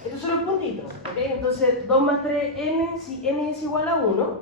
Estos son los puntitos, ¿ok? Entonces, 2 más 3n, si n es igual a 1,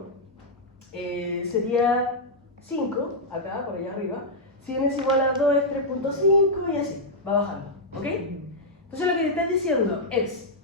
sería 5, acá, por allá arriba. Si n es igual a 2 es 3.5 y así, va bajando, ¿ok? Entonces lo que te está diciendo es,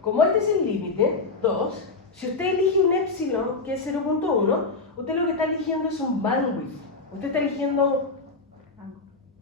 como este es el límite, 2, si usted elige un epsilon, que es 0.1, usted lo que está eligiendo es un bandwidth. Usted está eligiendo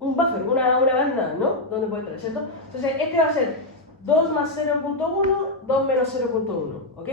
un buffer, una banda, ¿no? Donde puede entrar, ¿cierto? Entonces este va a ser 2 más 0.1, 2 menos 0.1, ¿ok?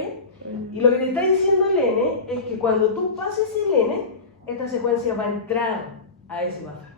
Y lo que te está diciendo el n es que cuando tú pases el n, esta secuencia va a entrar a ese buffer.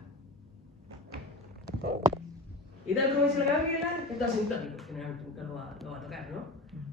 Y tal como dice la Gabriela, esto es asintótico, generalmente nunca lo va a tocar, ¿no?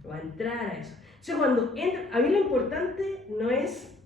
Va a entrar a eso. Entonces cuando entra, a mí lo importante no es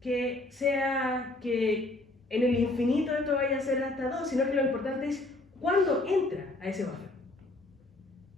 que sea que en el infinito esto vaya a ser hasta 2, sino que lo importante es cuándo entra a ese buffer.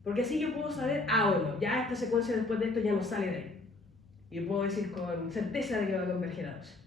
Porque así yo puedo saber, bueno, ya esta secuencia después de esto ya no sale de ahí. Y yo puedo decir con certeza de que va a converger a 2.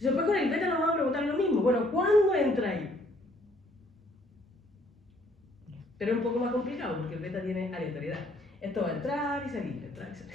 Después con el beta nos vamos a preguntar lo mismo. Bueno, ¿cuándo entra ahí? Pero es un poco más complicado porque el beta tiene aleatoriedad. Esto va a entrar y salir, entrar y salir.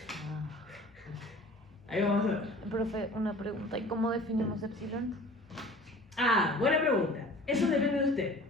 Ahí vamos a ver. Profe, una pregunta. ¿Y cómo definimos epsilon? Buena pregunta. Eso depende de usted.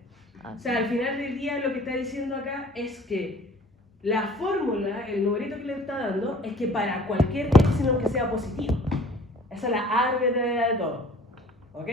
Ah, O sea, al final del día lo que está diciendo acá es que la fórmula, el numerito que le está dando, es que para cualquier epsilon que sea positivo. Esa es la arbitrariedad de todo. ¿Ok?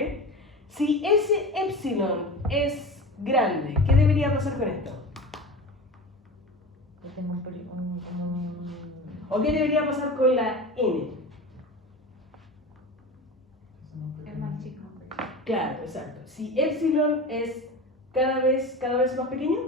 Si ese epsilon es grande, ¿qué debería pasar con esto? Yo tengo ¿O qué debería pasar con la n? Es más chico. Claro, exacto. Si epsilon es cada vez más pequeño.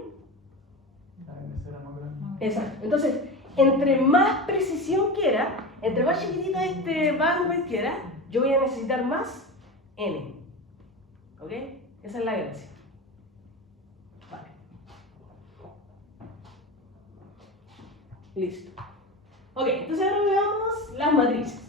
Exacto. Entonces, entre más precisión quiera, entre más chiquitito este bandwidth quiera, yo voy a necesitar más n. ¿Ok? Esa es la gracia. Vale. Listo. Ok, entonces ahora veamos las matrices.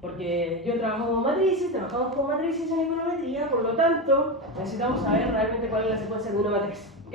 Porque yo trabajo con matrices, trabajamos con matrices en econometría, por lo tanto, necesitamos saber realmente cuál es la secuencia de una matriz. ¿Ok?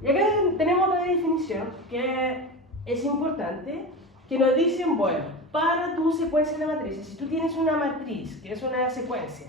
Y acá tenemos otra definición que es importante, que nos dicen, bueno, para tu secuencia de matrices, si tú tienes una matriz, que es una secuencia,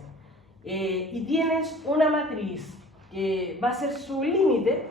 y tienes una matriz que va a ser su límite,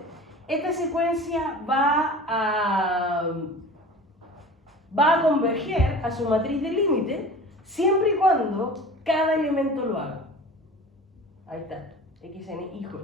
esta secuencia va a converger a su matriz de límite siempre y cuando cada elemento lo haga. Ahí está, x, n y j.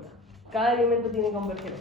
Cada elemento tiene que converger.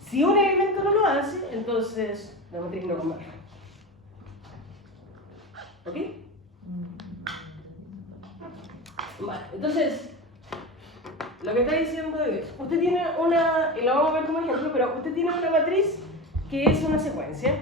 Si un elemento no lo hace, entonces la matriz no converge. ¿Ok? Vale, entonces, lo que está diciendo es, usted tiene una, y lo vamos a ver como ejemplo, pero usted tiene una matriz que es una secuencia,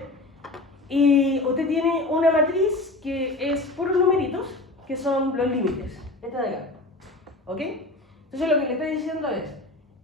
y usted tiene una matriz que es puros numeritos, que son los límites, esta de acá. ¿Ok? Entonces lo que le está diciendo es,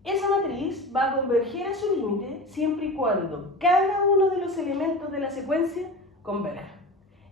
esa matriz va a converger a su límite siempre y cuando cada uno de los elementos de la secuencia converja.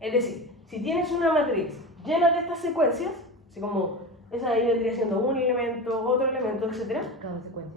Es decir, si tienes una matriz llena de estas secuencias, así como esa de ahí vendría siendo un elemento, otro elemento, etc.,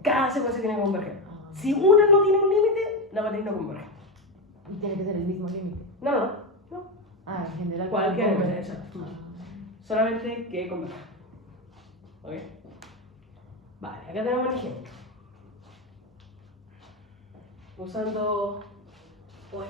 cada secuencia tiene que converger. Si una no tiene un límite, la matriz no converge. Y tiene que ser el mismo límite. No. En general. Cualquier elemento, exacto. Solamente que converja. ¿Ok? Vale, acá tenemos un ejemplo. Usando OS.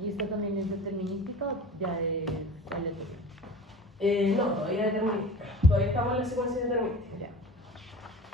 ¿Y esta también es determinística o ya es aleatoria? No, todavía es determinística. Todavía estamos en la secuencia determinística. Ya.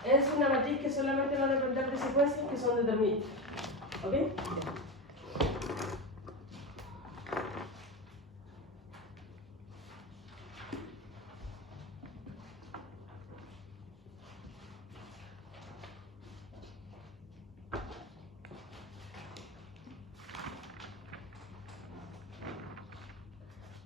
Es una matriz que solamente va a depender de secuencias que son determinísticas. ¿Ok? Ya.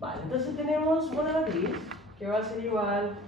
Vale, entonces tenemos una matriz que va a ser igual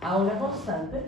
a una constante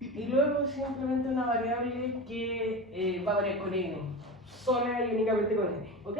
y luego simplemente una variable que va a variar con n, sola y únicamente con n, ¿ok?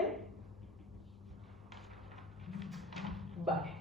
Vale.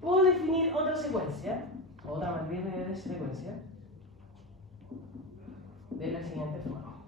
Puedo definir otra secuencia, otra matriz de secuencia, de la siguiente forma.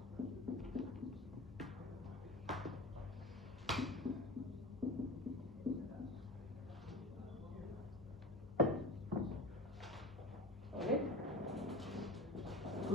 ¿Ok?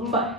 Vale.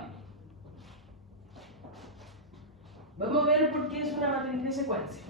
Vamos a ver por qué es una matriz de secuencia.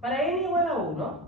Para n igual a 1,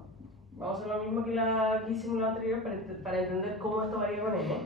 vamos a hacer lo mismo que hicimos la anterior para entender cómo esto varía con n.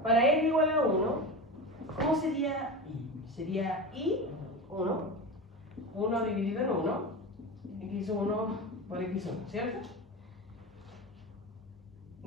Para n igual a 1, ¿cómo sería i? Sería i, 1, 1 dividido en 1, x1 por x1, ¿cierto?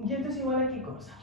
Y esto es igual a qué cosa.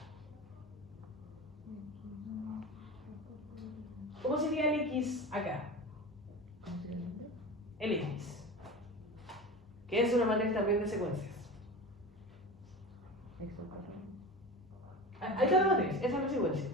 ¿Cómo sería el x acá? ¿Cómo se llama? El x, que es una matriz también de secuencias. X al cuadrado. Ahí está la matriz, esa es la secuencia.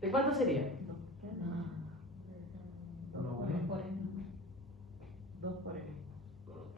¿De cuánto sería?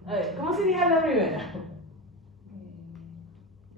A ver, ¿cómo sería la primera?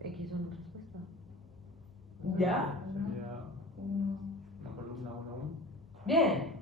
X1 respuesta. ¿Ya? Sería una columna 1 1. Bien.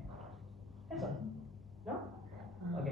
Eso. ¿No? Ok.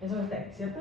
Eso está ahí, ¿cierto?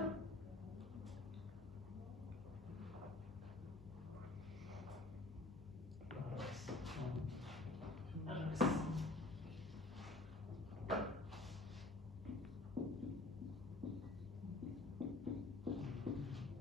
Al revés.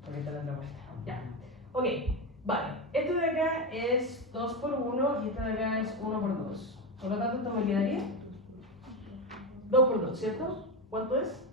Porque está la otra vuelta. Ya. Ok, vale. Esto de acá es 2 por 1 y esto de acá es 1 por 2. Por lo tanto, esto me quedaría 2 por 2, ¿cierto? ¿Cuánto es?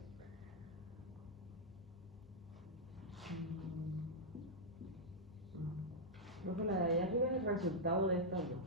Profe, la de allá arriba es el resultado de estas dos.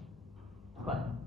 ¿Cuál?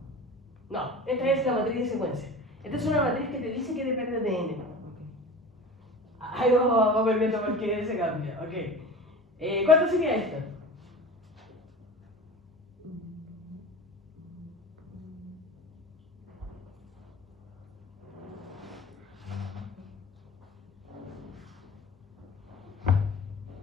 No, esta es la matriz de secuencia. Esta es una matriz que te dice que depende de n. Ahí vamos viendo por qué se cambia. Ok. ¿Cuánto sería esto?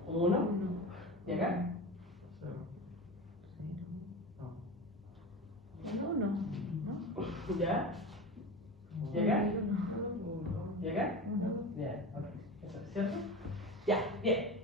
¿Uno? ¿Y acá? 0. No. No. ¿Ya? ¿Y acá? No. ¿Y acá? Uno. Bien, ok. Eso es, ¿cierto? Ya, bien.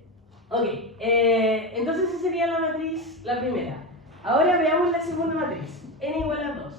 Ok, entonces esa sería la matriz, la primera. Ahora veamos la segunda matriz. N igual a 2.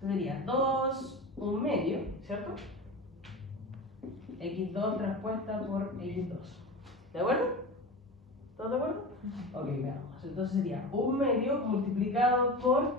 Sería 2, 1 medio, ¿cierto? X2 transpuesta por X2. ¿De acuerdo? ¿Todos de acuerdo? Ok, veamos. Entonces sería 1 medio multiplicado por...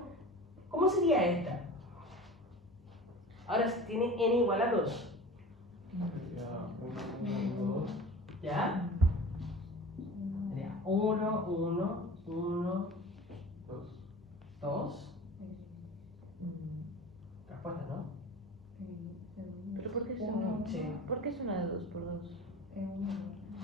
¿Cómo sería esta? Ahora tiene n igual a 2. Sería 1 1 2. ¿Ya? Sería 1, 1, 1, 2. 2. Respuesta, ¿no? ¿Pero por qué es una? Sí. ¿Por qué es una de 2 por 2?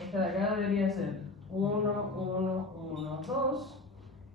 Esta de acá debería ser 1, 1, 1, 2.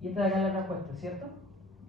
Y esta de acá es la respuesta, ¿cierto?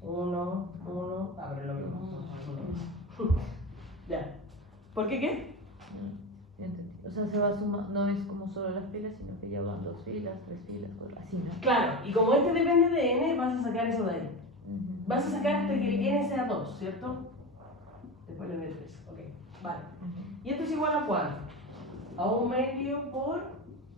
1, 1. Ah, pero es lo mismo. Ya. ¿Por qué qué? Ya entendí. O sea, se va sumando, no es como solo las filas, sino que ya van 2 filas, 3 filas, 4, así, ¿no? Claro, y como este depende de n, vas a sacar eso de ahí. Ujú. Vas a sacar hasta que el n sea 2, ¿cierto? Después le meto 3. Ok, vale. ¿Y esto es igual a cuánto? A 1 medio por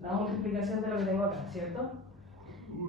la multiplicación de lo que tengo acá, ¿cierto?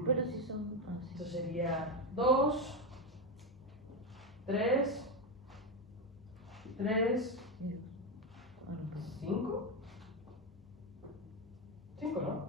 Pero si son. Ah, sí. Esto sería 2, 3, 3, Y dos. Ah, no, pues. 5. 5, ¿no?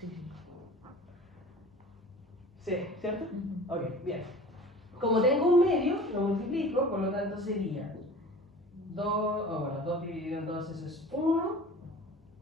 Sí, sí. Sí, ¿cierto? Ujú. Ok, bien. Como tengo un medio, lo multiplico, por lo tanto sería 2 dividido en 2, eso es 1.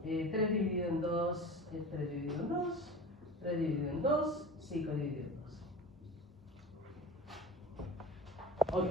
3 dividido en 2 es 3 dividido en 2. 3 dividido en 2, 5 dividido en 2. Ok.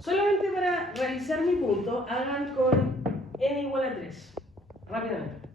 Solamente para realizar mi punto, hagan con n igual a 3. Rápidamente.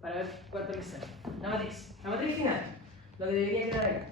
Para ver cuánto les sale. La matriz. La matriz final. Lo que debería quedar acá.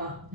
Ah.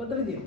¿Cuánto les dio?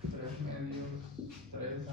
Tres medios, tres.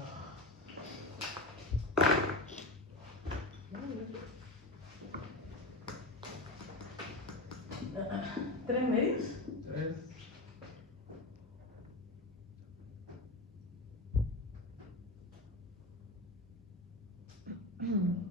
¿Tres medios? Tres.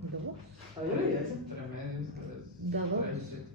¿Dos? A mí no me dio eso. Tres medios, tres. Da dos. Tres, sí.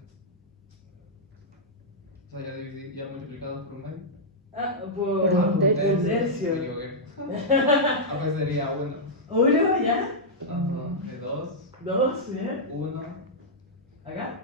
O sea, ya dividí, ya multiplicado por un medio. Ah, Por por un tercio. un tercio. Me equivoqué. Ah, pues sería uno. Uno, ¿ya? Ajá. De dos, Dos, bien. uno, ¿Acá?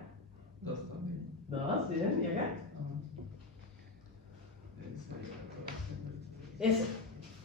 dos también. Dos, bien. ¿Y acá? Ajá. Sería 14. Eso.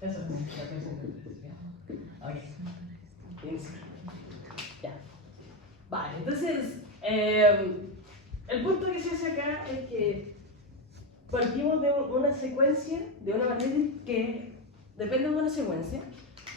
Eso es. 14 ¿ya? Ok. Piensa. Ya. Vale, entonces, el punto que se hace acá es que partimos de una secuencia, de una matriz que depende de una secuencia.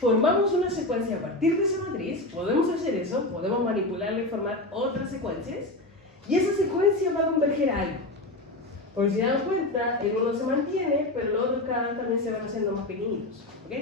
Formamos una secuencia a partir de esa matriz, podemos hacer eso, podemos manipularla y formar otras secuencias, y esa secuencia va a converger a algo. Porque si se dan cuenta, el uno se mantiene, pero los otros cada vez también se van haciendo más pequeñitos. ¿Ok?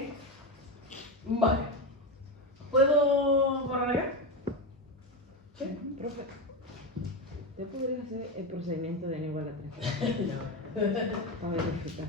Vale. ¿Puedo borrar acá? ¿Sí? Profe, ¿usted podría hacer el procedimiento de n igual a 3? Para verificar.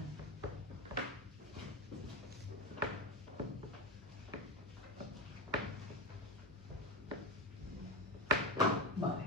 Vale.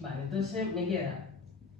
Vale, entonces me queda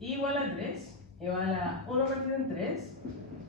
I igual a 3, igual a 1 partido en 3,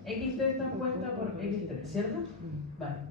x3 está puesta por x3, ¿cierto? Vale.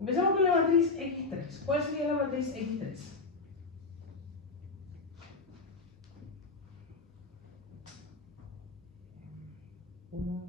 Empezamos con la matriz x3. ¿Cuál sería la matriz x3? Uno,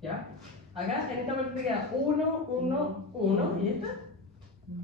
¿Ya? Acá en esta matriz queda 1, 1, 1, ¿y esta?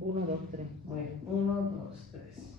1, 2, 3. Muy bien, 1, 2, 3.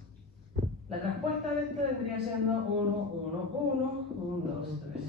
La traspuesta de esta vendría siendo 1, 1, 1, 1, 2, 3.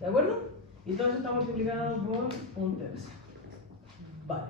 ¿De acuerdo? Y todo eso está multiplicado por un tercio. Vale.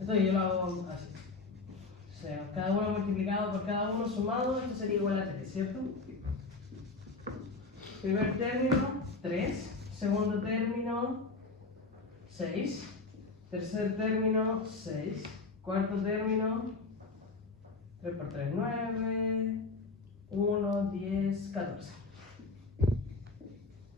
Entonces yo lo hago así. O sea, cada uno multiplicado por cada uno sumado, esto sería igual a 3, ¿cierto? Primer término, 3. Segundo término, 6. Tercer término, 6. Cuarto término, 3 por 3, 9. 1, 10, 14.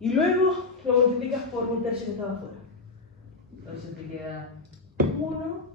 Y luego lo multiplicas por un tercio que estaba afuera. Entonces te queda 1,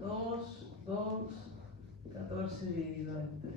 2, 2, 14 dividido en 3.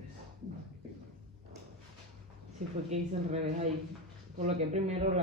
Sí, fue que hice al revés ahí. Coloqué primero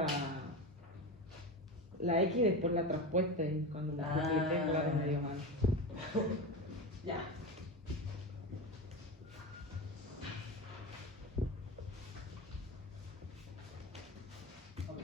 la X y después la traspuesta y cuando multipliqué, claro, me dio mal. Ya. Ok.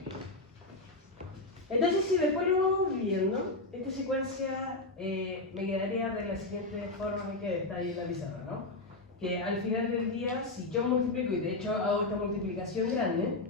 Entonces, si después lo vamos viendo, esta secuencia me quedaría de la siguiente forma que está ahí en la pizarra, ¿no? Que al final del día, si yo multiplico, y de hecho hago esta multiplicación grande,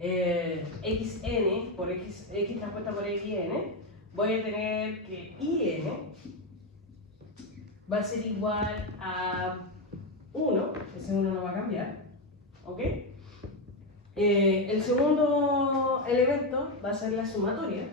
xn por x transpuesta por xn, voy a tener que in va a ser igual a 1, ese 1 no va a cambiar, ¿ok? El segundo elemento va a ser la sumatoria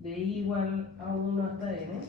de i igual a 1 hasta n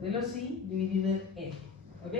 de los i dividido en n, ¿ok?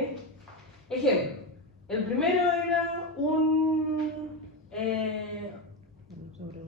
Ejemplo, el primero era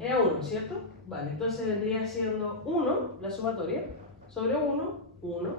era 1, ¿cierto? Vale, entonces vendría siendo 1, la sumatoria, sobre 1, 1.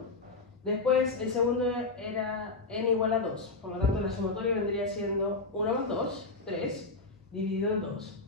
Después el segundo era n igual a 2, por lo tanto la sumatoria vendría siendo 1 más 2, 3, dividido en 2.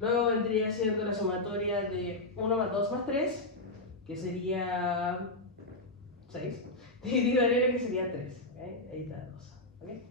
Luego vendría siendo la sumatoria de 1 más 2 más 3, que sería 6, dividido en n, que sería 3. ¿Okay? Ahí está 2. ¿Okay?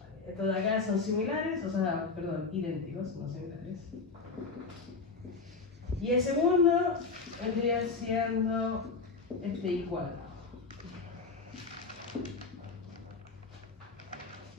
Vale. Estos de acá son similares, o sea, perdón, idénticos, no similares. Y el segundo vendría siendo igual.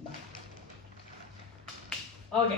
Vale. Ok.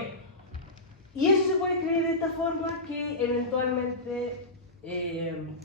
Y eso se puede escribir de esta forma que eventualmente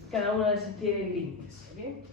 cada una de esas tiene límites. ¿Okay?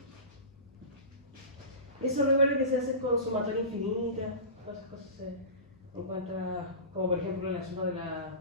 Eso recuerda que se hace con sumatoria infinita, todas esas cosas se encuentra, como por ejemplo el asunto de la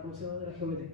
¿cómo se llama? De la geometría.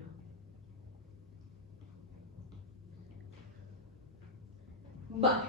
Vale.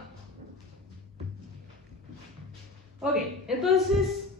Ok, entonces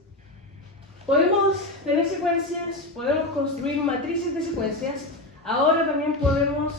podemos tener secuencias, podemos construir matrices de secuencias. Ahora también podemos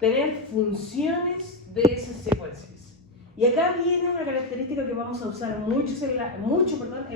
tener funciones de esas secuencias. Y acá viene una característica que vamos a usar mucho en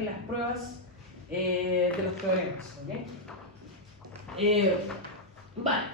las pruebas de los teoremas. ¿Okay? Vale.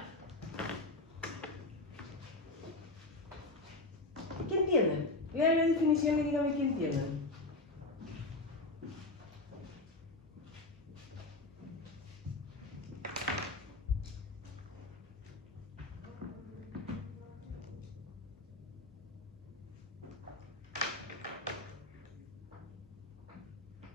¿Qué entienden? Lean la definición y díganme qué entienden.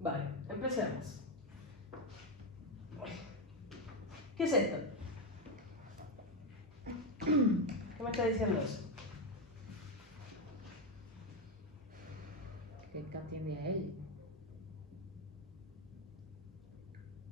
Vale, empecemos. ¿Qué es esto? ¿Qué me está diciendo eso? Que K tiende a L.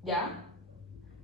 ¿Ya?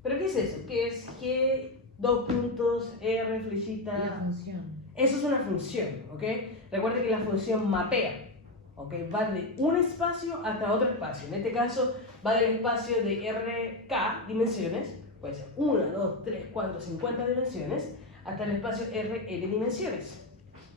¿Pero qué es eso? ¿Qué es G, dos puntos, R, flechita? La función. Eso es una función, ¿ok? Recuerda que la función mapea, ¿ok? Va de un espacio hasta otro espacio. En este caso, va del espacio de RK dimensiones, puede ser 1, 2, 3, 4, 50 dimensiones, hasta el espacio RN dimensiones.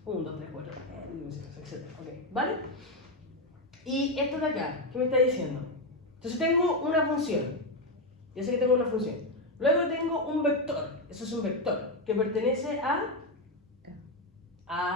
1, 2, 3, 4, N dimensiones, etc. ¿Ok? ¿Vale? Y esto de acá, ¿qué me está diciendo? Entonces tengo una función. Yo sé que tengo una función. Luego tengo un vector. Eso es un vector que pertenece a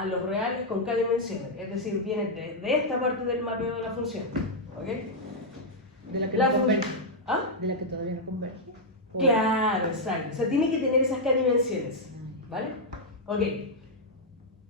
los reales con K dimensiones. Es decir, viene de esta parte del mapeo de la función. ¿Ok? De la que La no converge. ¿Ah? De la que todavía no converge. O- Claro, exacto. O sea, tiene que tener esas K dimensiones. ¿Vale? Ok.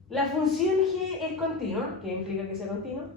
La función G es continua. ¿Qué implica que sea continua?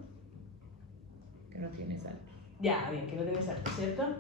Que no tiene salto. Ya, bien, que no tiene salto, ¿cierto?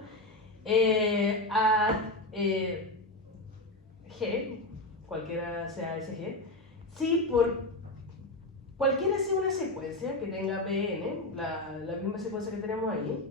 G, cualquiera sea ese G, si por cualquiera sea una secuencia que tenga Pn, la misma secuencia que tenemos ahí,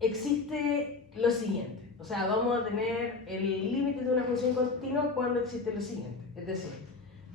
existe lo siguiente. O sea, vamos a tener el límite de una función continua cuando existe lo siguiente. Es decir,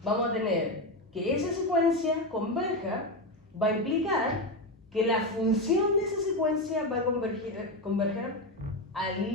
vamos a tener que esa secuencia converja, va a implicar que la función de esa secuencia va a converger al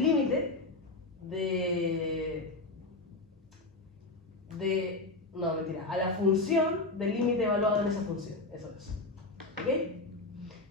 límite no, mentira, a la función del límite evaluado en esa función. Eso es. ¿Ok?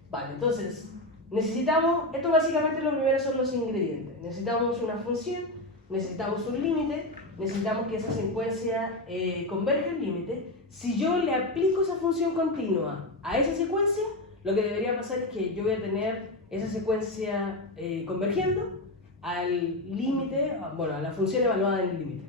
Vale, entonces, necesitamos, esto básicamente lo primero son los ingredientes. Necesitamos una función, necesitamos un límite, necesitamos que esa secuencia converja al límite. Si yo le aplico esa función continua a esa secuencia, lo que debería pasar es que yo voy a tener esa secuencia convergiendo al límite, bueno, a la función evaluada en el límite.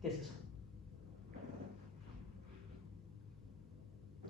¿Qué es eso?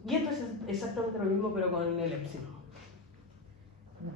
Y esto es exactamente lo mismo, pero con el epsilon. No,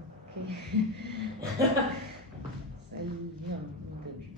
no entendí.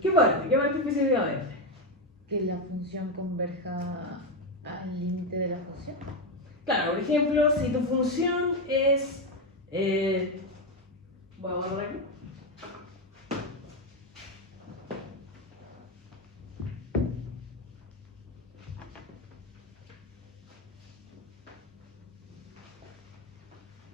¿Qué parte? ¿Qué parte específicamente? Que la función converja al límite de la función. Claro, por ejemplo, si tu función es... voy a borrar aquí.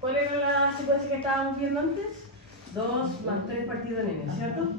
¿Cuál era la secuencia que estábamos viendo antes? 2 más 3 partido en n, ¿cierto?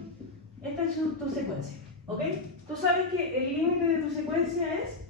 Esta es tu secuencia, ¿ok? Tú sabes que el límite de tu secuencia es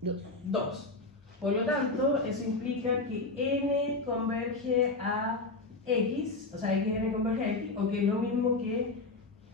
2. Por lo tanto, eso implica que n converge a x, o sea, xn converge a x, o que es lo mismo que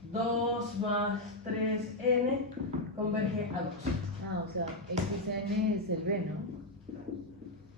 2 más 3n converge a 2. Ah, o sea, XN es el B, ¿no?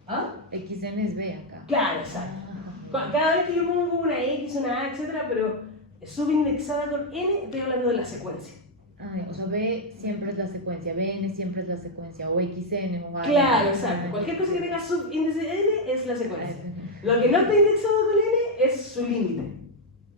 ¿Ah? XN es B acá. Claro, exacto. Cada vez que yo pongo una X, una A, etcétera, pero subindexada con N, estoy hablando de la secuencia. Ah, o sea, B siempre es la secuencia, BN siempre es la secuencia, o XN o A. Claro, exacto. Cualquier cosa que tenga subíndice N es la secuencia. Lo que no está indexado con N es su límite.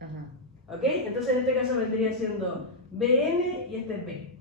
Ajá. ¿Ok? Entonces en este caso vendría siendo BN y este es B.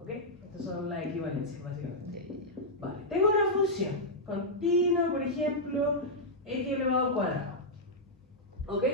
¿Ok? Estas son las equivalencias, básicamente. Vale. Tengo una función continua, por ejemplo, x elevado al cuadrado. ¿Ok?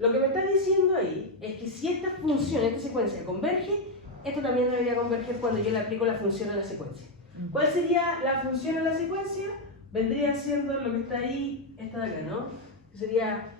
Lo que me está diciendo ahí es que si esta función, esta secuencia converge, esto también debería converger cuando yo le aplico la función a la secuencia. ¿Cuál sería la función a la secuencia? Vendría siendo lo que está ahí, esta de acá, ¿no? Que sería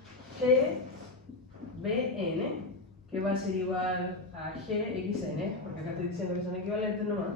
GBN, que va a ser igual a GXN, porque acá estoy diciendo que son equivalentes nomás.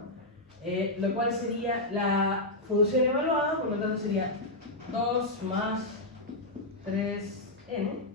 Lo cual sería la función evaluada, por lo tanto sería 2 más 3n,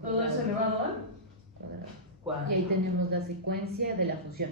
todo eso elevado al cuadrado. Y ahí tenemos la secuencia de la función.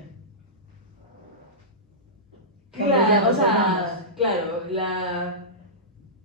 Claro, o sea, Recordamos. claro,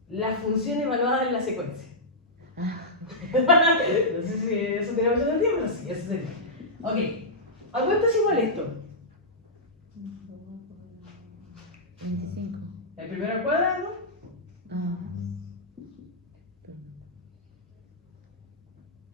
la función evaluada en la secuencia. Ah, No sé si eso tiene mucho sentido, pero sí, eso sería. Ok, ¿a cuánto es igual esto? 25. El primero al cuadrado, Ah.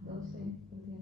12 partido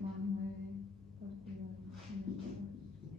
más 9 partido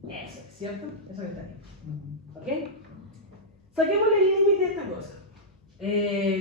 eso, ¿cierto? Eso que está ahí. ¿Ok? Saquémosle el límite de esta cosa.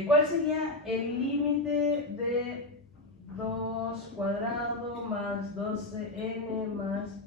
¿Cuál sería el límite de 2 cuadrado más 12n más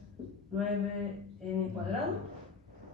9n cuadrado?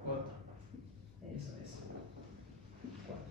4. Eso es. 4.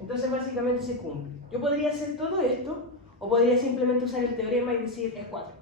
Entonces básicamente se cumple. Yo podría hacer todo esto o podría simplemente usar el teorema y decir es 4.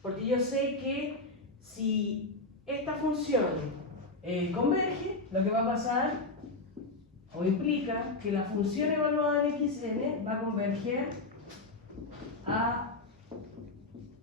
Porque yo sé que si esta función converge, lo que va a pasar o implica que la función evaluada en xn va a converger a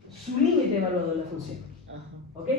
su límite evaluado en la función. Ajá. ¿Ok?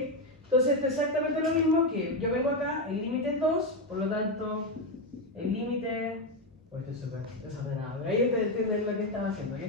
Entonces esto es exactamente lo mismo que yo vengo acá, el límite es 2, por lo tanto el límite... Pues estoy súper desordenado, pero ahí ustedes entienden lo que estaba haciendo, ¿ok?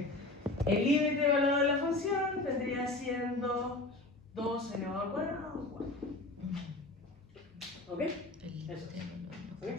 El límite evaluado de la función vendría siendo 2 elevado al cuadrado, 4. ¿Ok? Eso. ¿Ok?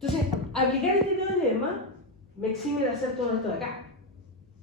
Entonces, aplicar este teorema me exime de hacer todo esto de acá.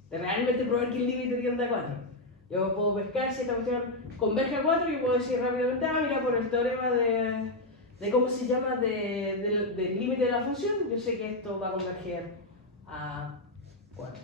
De realmente probar que el límite tiende a 4. Yo puedo pescar si esta cuestión converge a 4 y puedo decir rápidamente, ah, mira, por el teorema de ¿cómo se llama? Del límite de la función, yo sé que esto va a converger a 4.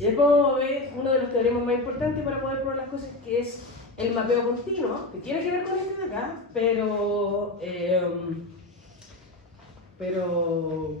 Y después vamos a ver uno de los teoremas más importantes para poder probar las cosas, que es el mapeo continuo, que tiene que ver con este de acá, pero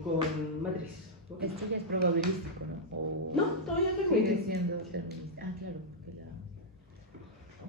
con matriz. Esto ya es probabilístico, ¿no? O No, todavía no sigue tengo. siendo determinista. Ah, claro, porque la...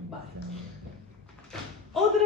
Vale. Otra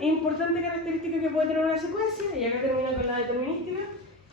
importante característica que puede tener una secuencia, y acá termino con la determinística,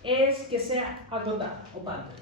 es que sea acotada o pattern.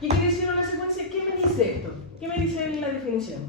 ¿Qué quiere decir una secuencia? ¿Qué me dice esto? ¿Qué me dice la definición?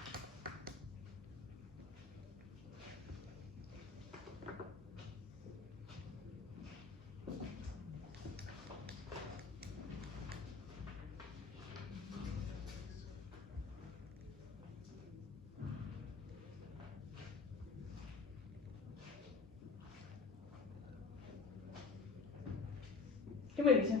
¿Qué me dice?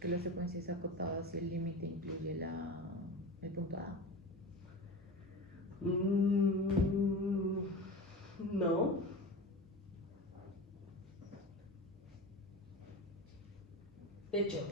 Que la secuencia es acotada si el límite incluye el punto A. No. De hecho,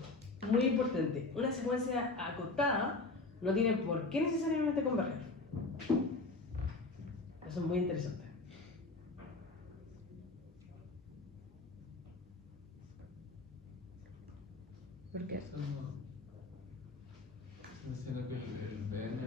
muy importante, una secuencia acotada no tiene por qué necesariamente converger. Eso es muy interesante. ¿Por qué? Eso no. Estoy diciendo que el BN,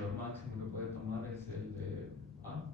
lo máximo que puede tomar es el de A.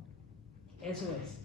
Eso es.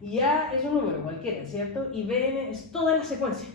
Y A es un número cualquiera, ¿cierto? Y Bn es toda la secuencia.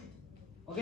¿Ok?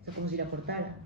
O sea, como si la cortara.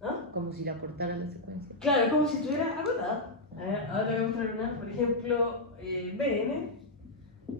¿Ah? Como si la cortara la secuencia. Claro, es como si estuviera acotada. Ahora te voy a mostrar una. Por ejemplo, Bn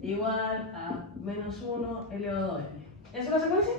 igual a menos 1 elevado a n. ¿Es una secuencia?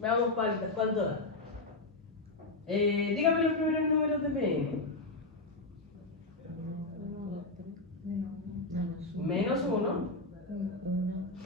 Veamos cuánto da. Dígame los primeros números de Bn. Menos 1,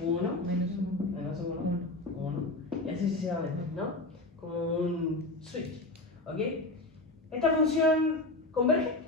1, Menos 1. menos 1, 1, y así sucesivamente, ¿no? Como un switch, ¿ok? ¿Esta función converge?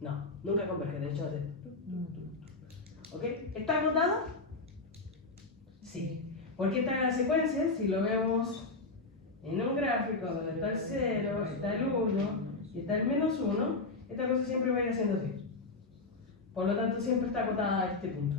No, nunca converge, de hecho hace... ¿Ok? ¿Está acotada? Sí. Porque esta secuencia, si lo vemos en un gráfico donde está el 0, está el 1 y está el menos 1, esta cosa siempre va a ir haciendo así. Por lo tanto, siempre está acotada a este punto.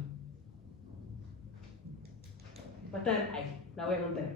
Va a estar ahí, la voy a mantener.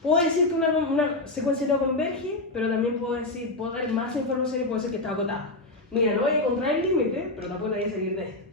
Puedo decir que una secuencia no converge, pero también puedo dar más información y puedo decir que está acotada. Mira, no voy a encontrar el límite, pero tampoco voy a salir de esto.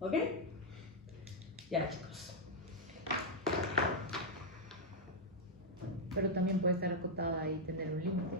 ¿Ok? Ya, chicos. Pero también puede estar acotada y tener un límite.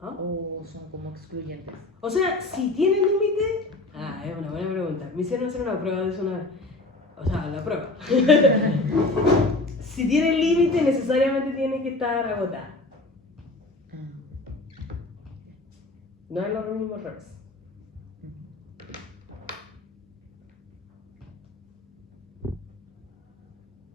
¿Ah? O son como excluyentes. O sea, si tiene límite... Ah, es una buena pregunta. Me hicieron hacer una prueba de eso una vez. O sea, la prueba. Si tiene límite, necesariamente tiene que estar agotada. No es lo mismo al revés.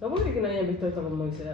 No puedo creer que no hayan visto esto con Moisés.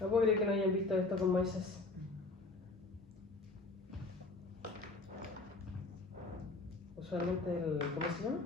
No puedo creer que no hayan visto esto con Moisés. Usualmente ¿cómo se llama?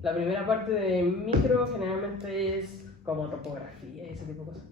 La primera parte de micro generalmente es como topografía y ese tipo de cosas.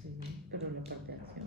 Sí, pero la parte de acción.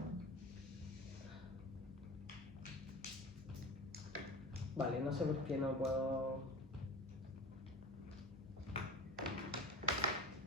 Vale, no sé por qué no puedo...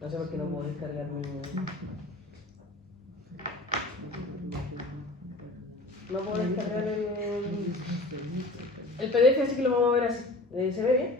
No sé por qué no puedo descargar mi... No puedo descargar el PDF, así que lo vamos a ver así. ¿Se ve bien?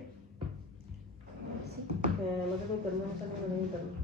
Sí. No tengo internet, no tengo internet.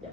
Ya.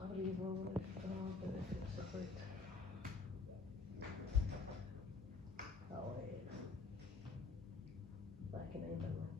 A ver, yo puedo poner esto, PDF, no sé por esto. Ahora. Es que no hay internet.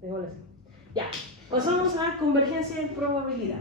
Dejémoslo así. Ya, pasamos a convergencia de probabilidad.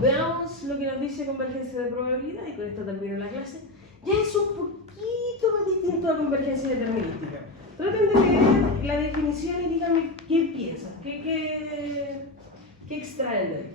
Veamos lo que nos dice convergencia de probabilidad y con esto termino la clase. Ya es un poquito más distinto a convergencia determinística. Traten de leer la definición y díganme qué piensan, qué extraen de ahí.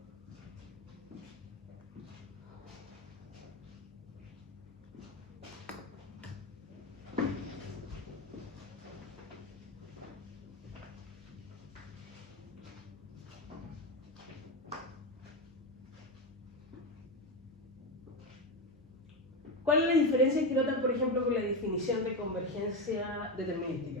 ¿Cuál es la diferencia que notan, por ejemplo, con la definición de convergencia determinística?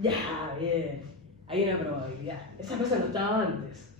Ya, bien. Hay una probabilidad. Esa cosa no estaba antes.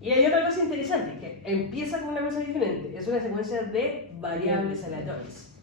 Y hay otra cosa interesante, que empieza con una cosa diferente. Es una secuencia de variables aleatorias.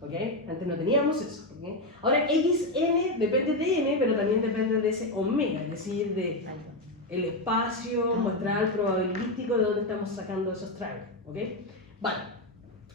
¿Ok? Antes no teníamos eso. ¿Ok? Ahora, xn depende de n, pero también depende de ese omega, es decir, de el espacio muestral probabilístico de donde estamos sacando esos triangles. ¿Ok? Vale.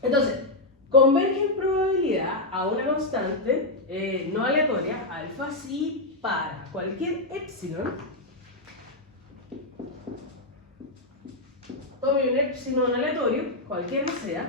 Entonces, converge en probabilidad a una constante no aleatoria, alfa, si para cualquier epsilon tome un epsilon aleatorio, cualquiera sea,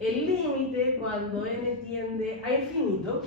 el límite cuando n tiende a infinito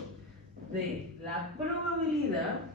de la probabilidad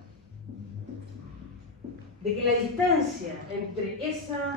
de que la distancia entre esa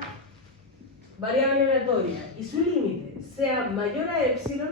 variable aleatoria y su límite sea mayor a epsilon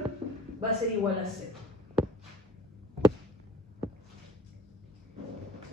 va a ser igual a 0.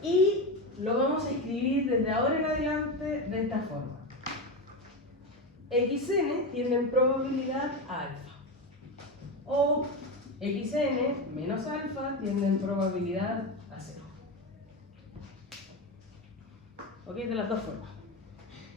Y lo vamos a escribir desde ahora en adelante de esta forma. Xn tiende en probabilidad a alfa. O Xn menos alfa tiende en probabilidad a 0. ¿Ok? De las dos formas.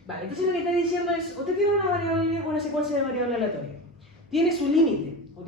Vale, entonces lo que está diciendo es, usted tiene una variable, una secuencia de variables aleatorias. Tiene su límite, ¿ok?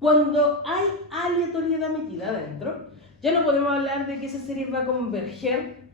Cuando hay aleatoriedad metida adentro, ya no podemos hablar de que esa serie va a converger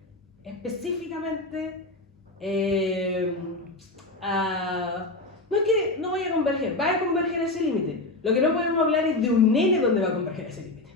específicamente no es que no vaya a converger, va a converger ese límite. Lo que no podemos hablar es de un n donde va a converger ese límite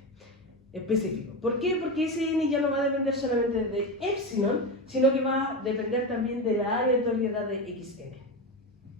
específico. ¿Por qué? Porque ese n ya no va a depender solamente de epsilon, sino que va a depender también de la aleatoriedad de xn.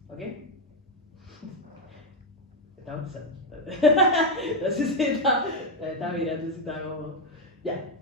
¿Ok? Estamos pensando. No sé si está mirando, si está como... Ya.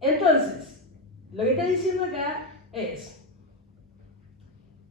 Entonces, lo que está diciendo acá es,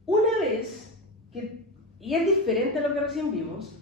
una vez que, y es diferente a lo que recién vimos,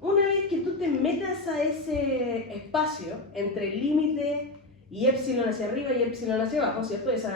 una vez que tú te metas a ese espacio entre límite y epsilon hacia arriba y epsilon hacia abajo, ¿cierto? Ese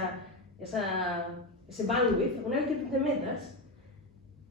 bandwidth, una vez que tú te metas,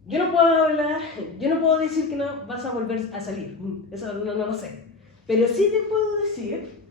yo no puedo decir que no vas a volver a salir, eso no lo sé, pero sí te puedo decir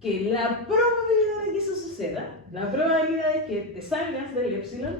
que la probabilidad de que eso suceda, la probabilidad de que te salgas del epsilon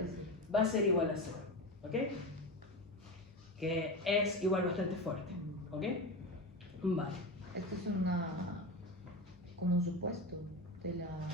va a ser igual a 0, ¿ok? Que es igual bastante fuerte, ¿ok? Vale. Esto es como un supuesto de la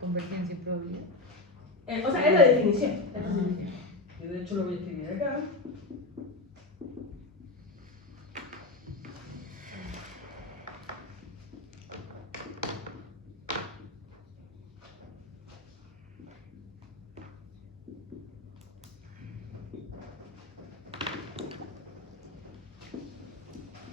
convergencia en probabilidad. O sea, es la definición. Yo de hecho lo voy a escribir acá.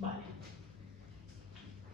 Vale.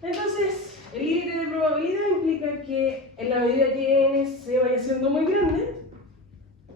Entonces, el límite de probabilidad implica que en la medida que n se vaya haciendo muy grande,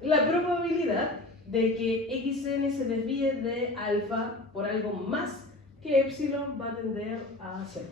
la probabilidad de que xn se desvíe de alfa por algo más que epsilon va a tender a 0.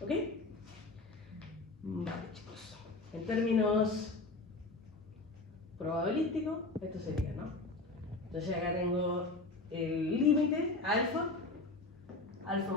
¿Ok? Vale, chicos. En términos probabilísticos, esto sería, ¿no? Entonces acá tengo el límite, alfa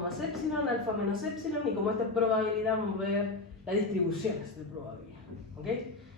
más epsilon, alfa menos epsilon, y como esta es probabilidad, vamos a ver las distribuciones de probabilidad. ¿Ok?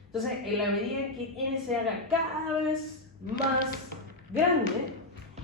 Entonces, en la medida en que n se haga cada vez más grande,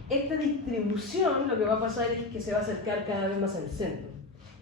esta distribución lo que va a pasar es que se va a acercar cada vez más al centro.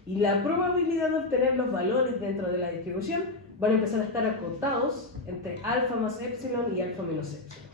Y la probabilidad de obtener los valores dentro de la distribución van a empezar a estar acotados entre alfa más epsilon y alfa menos epsilon.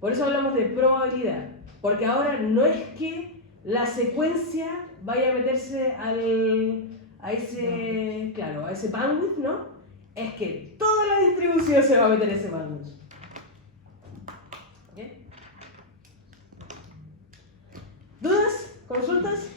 Por eso hablamos de probabilidad, porque ahora no es que la secuencia vaya a meterse a ese bandwidth, ¿no? Es que toda la distribución se va a meter en ese bandwidth. ¿Ok? ¿Dudas? ¿Consultas?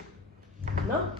¿No?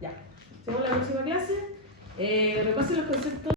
Ya. Hacemos la próxima clase. Repasen los conceptos.